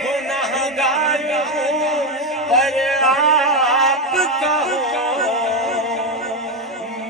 گناہگار ہوں پر آپ کا ہوں.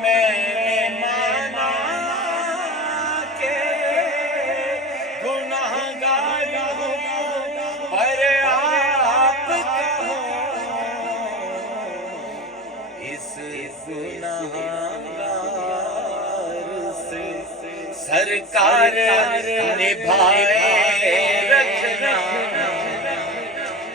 میں نے مانا کہ گناہگار ہوں پر آپ کا ہوں. اس گناہگار سے سرکار نبھائے رکھنا.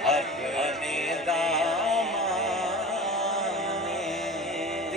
اپنے دامان.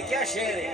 کیا شعر ہے.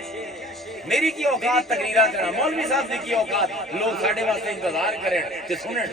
میری کی اوقات تقریرہ کرنا, مولوی صاحب کی اوقات لوگ ساڑھے واسطے انتظار کریں کہ سنیں.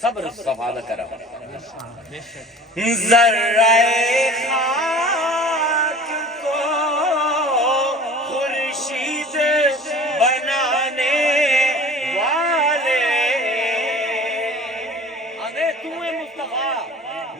صبر صفادہ کرا. ذرہ خاک کو خورشید بنانے والے. آدھے تو مصطفیٰ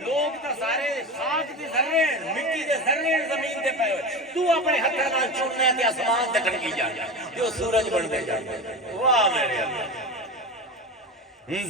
لوگ تا سارے خاک دے ذرے مٹی دے ذرے زمین دے پے ہوئے. تو اپنے ہتھاں نال چننے تے آسمان تے ٹنکی جانا جو سورج بن دے جانا. واہ میرے اللہ.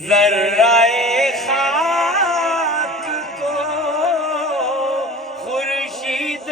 ذرہ خاک کو خورشید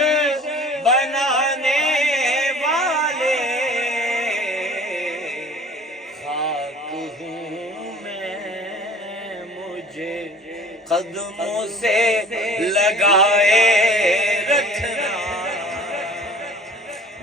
بنانے والے. خاک ہوں میں مجھے قدموں سے لگائے رکھنا.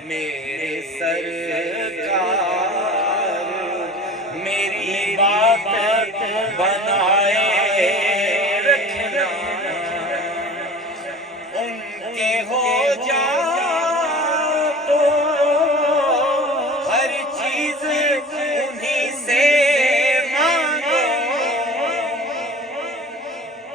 میرے سرکار میری بات بنائے رکھنا. ان کے ہو جا تو ہر چیز انہی سے مانگو.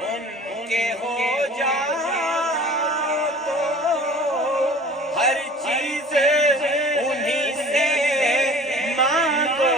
ان کے ہو جا تو ہر چیز انہی سے مانگو.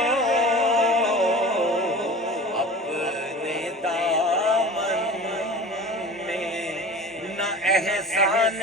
اپنے دامن میں نہ احسان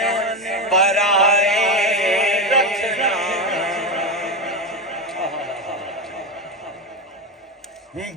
پرائے رکھنا.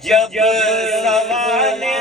جب سوانے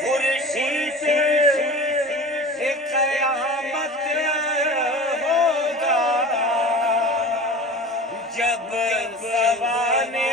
خورشید سے قیامت ہوگا. جب سوانے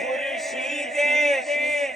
خورشید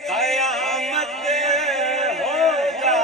قیامت ہوگا.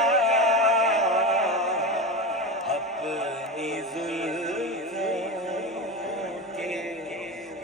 اپنی زلفوں کے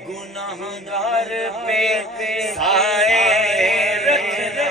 گناہگار پہ سائے رکھنا.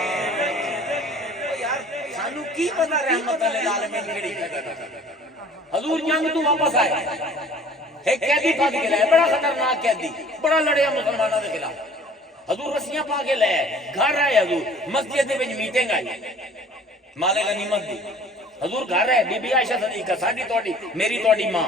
یار سانو کی پتہ رحمت للعالمین کیڑی حضور جنگ تو واپس آئے. ایک قیدی پا کے لائے, بڑا خطرناک قیدی, بڑا لڑیا مسلمانوں کے خلاف. حضور رسیاں پا کے لائے, گھر آئے حضور, مسجد دے وچ میٹنگ آئی, مال غنیمت دی. حضور گھر ہے بی بی عائشہ صدیقہ ساڈی تہاڈی میری تہاڈی ماں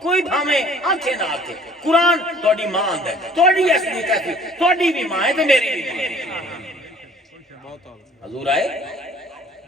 کوئی بھاویں آنکھے نہ آکھے قرآن تہاڈی ماں آندا ہے تہاڈی اصلی کہتی تہاڈی بھی ماں ہے تے میری بھی ماں ہے حضور آئے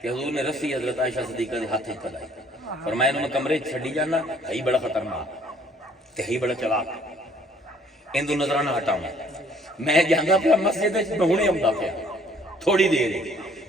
کہ حضور نے رسی حضرت عائشہ صدیقہ دے ہاتھ پلائی فرمایا میں کمرے چھڈی جانا ہے بڑا خطرناک تے ہے بڑا چلاک اندو نظرانہ ہٹاواں میں جانا پیا مسجد وچ میں ہنے آندا پیا تھوڑی دیر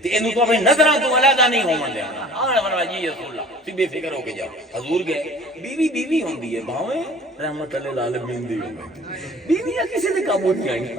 تے اینو تو اپنی نظراں تو علیحدہ نہیں ہون دینا آن فرمایا جی رسول اللہ تسی بے فکر ہو کے جاؤ حضور گئے بیوی بیوی ہوندی ہے بھاویں رحمت للعالمین دی ہوے بیویاں کسی دے قابو نہیں آئی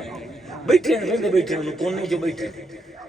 بیٹھے نے بیٹھے نے کونے جو بیٹھے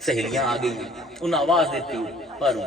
سہیلیاں آ گئی انہاں آواز دیتی پر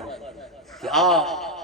کہ آ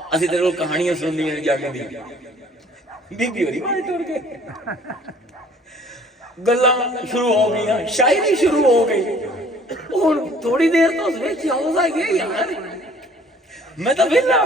اسی تیرے کو کہانیاں سننی ہیں جانے دی بی بی ہوری باہر ٹر گئے گلاں شروع ہو گئی شاعری شروع ہو گئی اور تھوڑی دیر تو اس میں چاوز آ گیا یار میں تو ویلا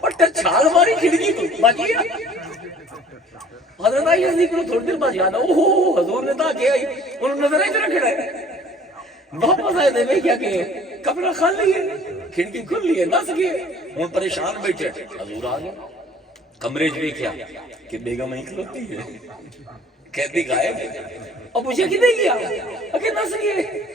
اور چھال ماری کھڑکی تو بچ گیا حضرت عائشہ صدیقہ کو تھوڑی دیر بعد یاد آیا اوہ حضور نے تو کیا انہوں نے نظر ادھر کھڑا ہے واپس آئے تھے میں کیا کہ کمرہ خالی ہے کھڑکی کھلی ہے نس گئے ہوں پریشان بیٹھے حضور آ گئے کمرے چ دیکھا کہ بیگم ہی کھلوتی ہے کہتی غائب اور پوچھا کہ نہیں گیا کہ نس گئے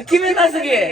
کیویں نس گئے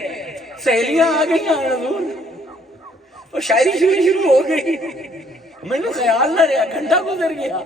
سہیلیاں آ گئی حضور اور شاعری شروع ہو گئی مینوں خیال نہ رہا گھنٹہ گزر گیا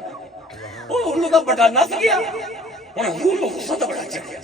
وہ انہوں کا بٹا نس گیا ہوں حضور کو غصہ تو بڑا چڑھ گیا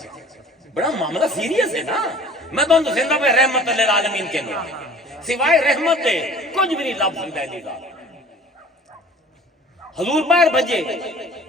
بڑا معاملہ سیریس ہے نا میں تو زندہ پہ رحمت للعالمین کے نام سوائے رحمت دے کچھ بھی نہیں لفظ سکتا ہے دیدہ حضور باہر بھجے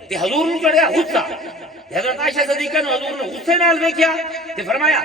تے حضور نے چڑھیا غصہ حضرت عائشہ صدیقہ نے حضور نے غصے نال دیکھیا تے فرمایا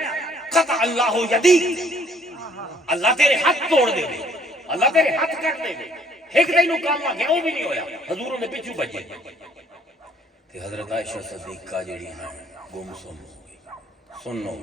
قطع اللہ یدی اللہ تیرے ہاتھ توڑ دے اللہ تیرے ہاتھ کٹ دے ایک دن کام آ گیا وہ بھی نہیں ہویا حضور نے پیچھے بھجے تے حضرت عائشہ صدیقہ جڑی ہیں گم سم ہو گئی سنو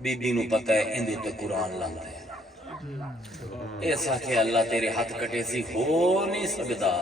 بی بی نو پتہ ہے اندے تے قرآن لاندا ہے ایسا کہ اللہ تیرے ہاتھ کٹے سی ہو نہیں سکدا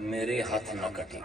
میرے ہاتھ نہ کٹے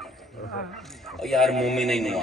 یار مومن اینو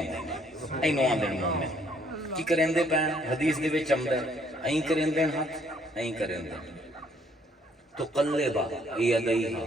آندے مومن کی کریندے پین حدیث دے وچ آندا ہے این کریندے ہاتھ این کریندے تو قلبا یدیھا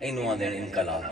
اینو آندے انقلاب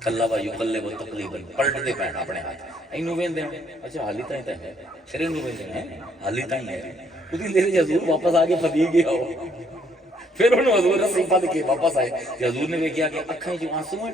قلبا یقلب تقلیبا پلٹ دے پین اپنے ہاتھ اینو ویندے اچھا حالی تائیں تے ہے پھر اینو ویندے ہیں حالی تائیں ہے اودی لے حضور واپس آ کے پھدی گیا ہو پھر انہوں حضور رسی پد کے واپس آئے کہ حضور نے دیکھا کہ اکھیں جو آنسو ہیں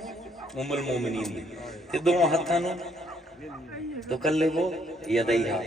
ام المومنین دی تے دو ہتھاں نو تو کلے وہ یدیھا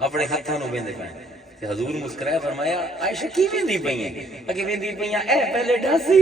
اپنے ہتھاں نو ویندے پئے تے حضور مسکرایا فرمایا عائشہ کی ویندی پئی ہیں اگے ویندی پئی ہیں اے پہلے ڈھاسی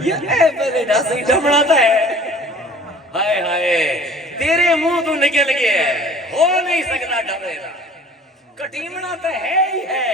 یا اے پہلے ڈھاسی ڈھمڑاتا ہے ہائے ہائے تیرے منہ تو نکل گیا ہے ہو نہیں سکتا ڈھمڑا کٹیمنا تو ہے ہی ہے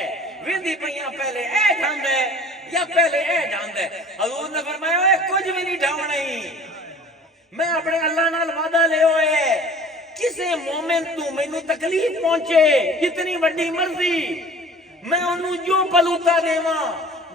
ویندی پئیاں پہلے اے ڈھنگ ہے یا پہلے اے ڈھنگ ہے حضور نے فرمایا اے کچھ بھی نہیں ڈھاونا ہی میں اپنے اللہ نال وعدہ لے ہوئے کسے مومن تو مینوں تکلیف پہنچے جتنی بڑی مرضی میں انہوں جو پلوتا دیواں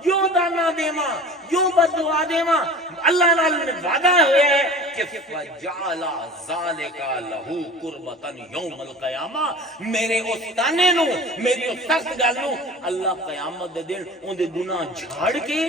جو دانا دیواں جو بددعا دیواں اللہ نال وعدہ ہے کہ فجعل ذالک لہو قربتا یوم القیامہ میرے اس تانے نو میری اس سخت گل نو اللہ قیامت دے دن اون دے گناہ جھاڑ کے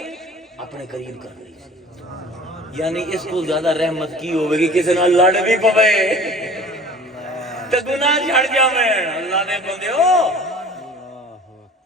اپنے قریب کر لے یعنی اس کو زیادہ رحمت کی ہوئے گی کسی نال لڑ بھی پوے تے گناہ جھڑ جاویں اللہ دے بندے ہو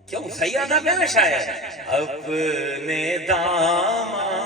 کیوں صحیح آدھا پہلے شاید اپنے دامان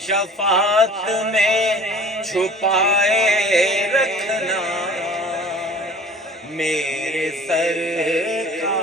شفاعت میں چھپائے رکھنا میرے سرکار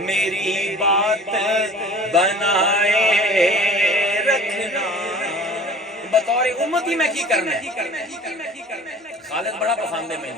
میری بات بنائے رکھنا بطور امتی میں کی کرنا ہے خالد بڑا پسند ہے میں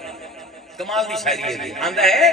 کمال دی شاعری ہے آندا ہے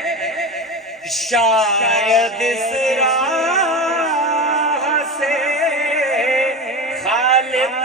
شاید اس راہ سے خالد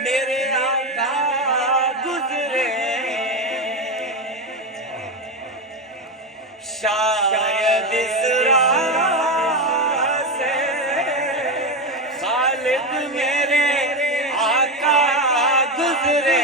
میرے آقا گزرے شاید اس راہ سے خالد میرے آقا گزرے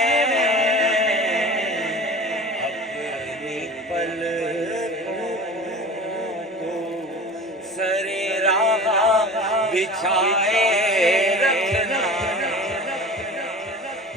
بچھائے رکھنا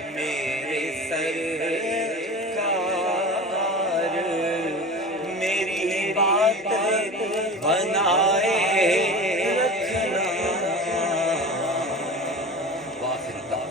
میرے سرکار، میری بات بنائے رکھنا۔ واخر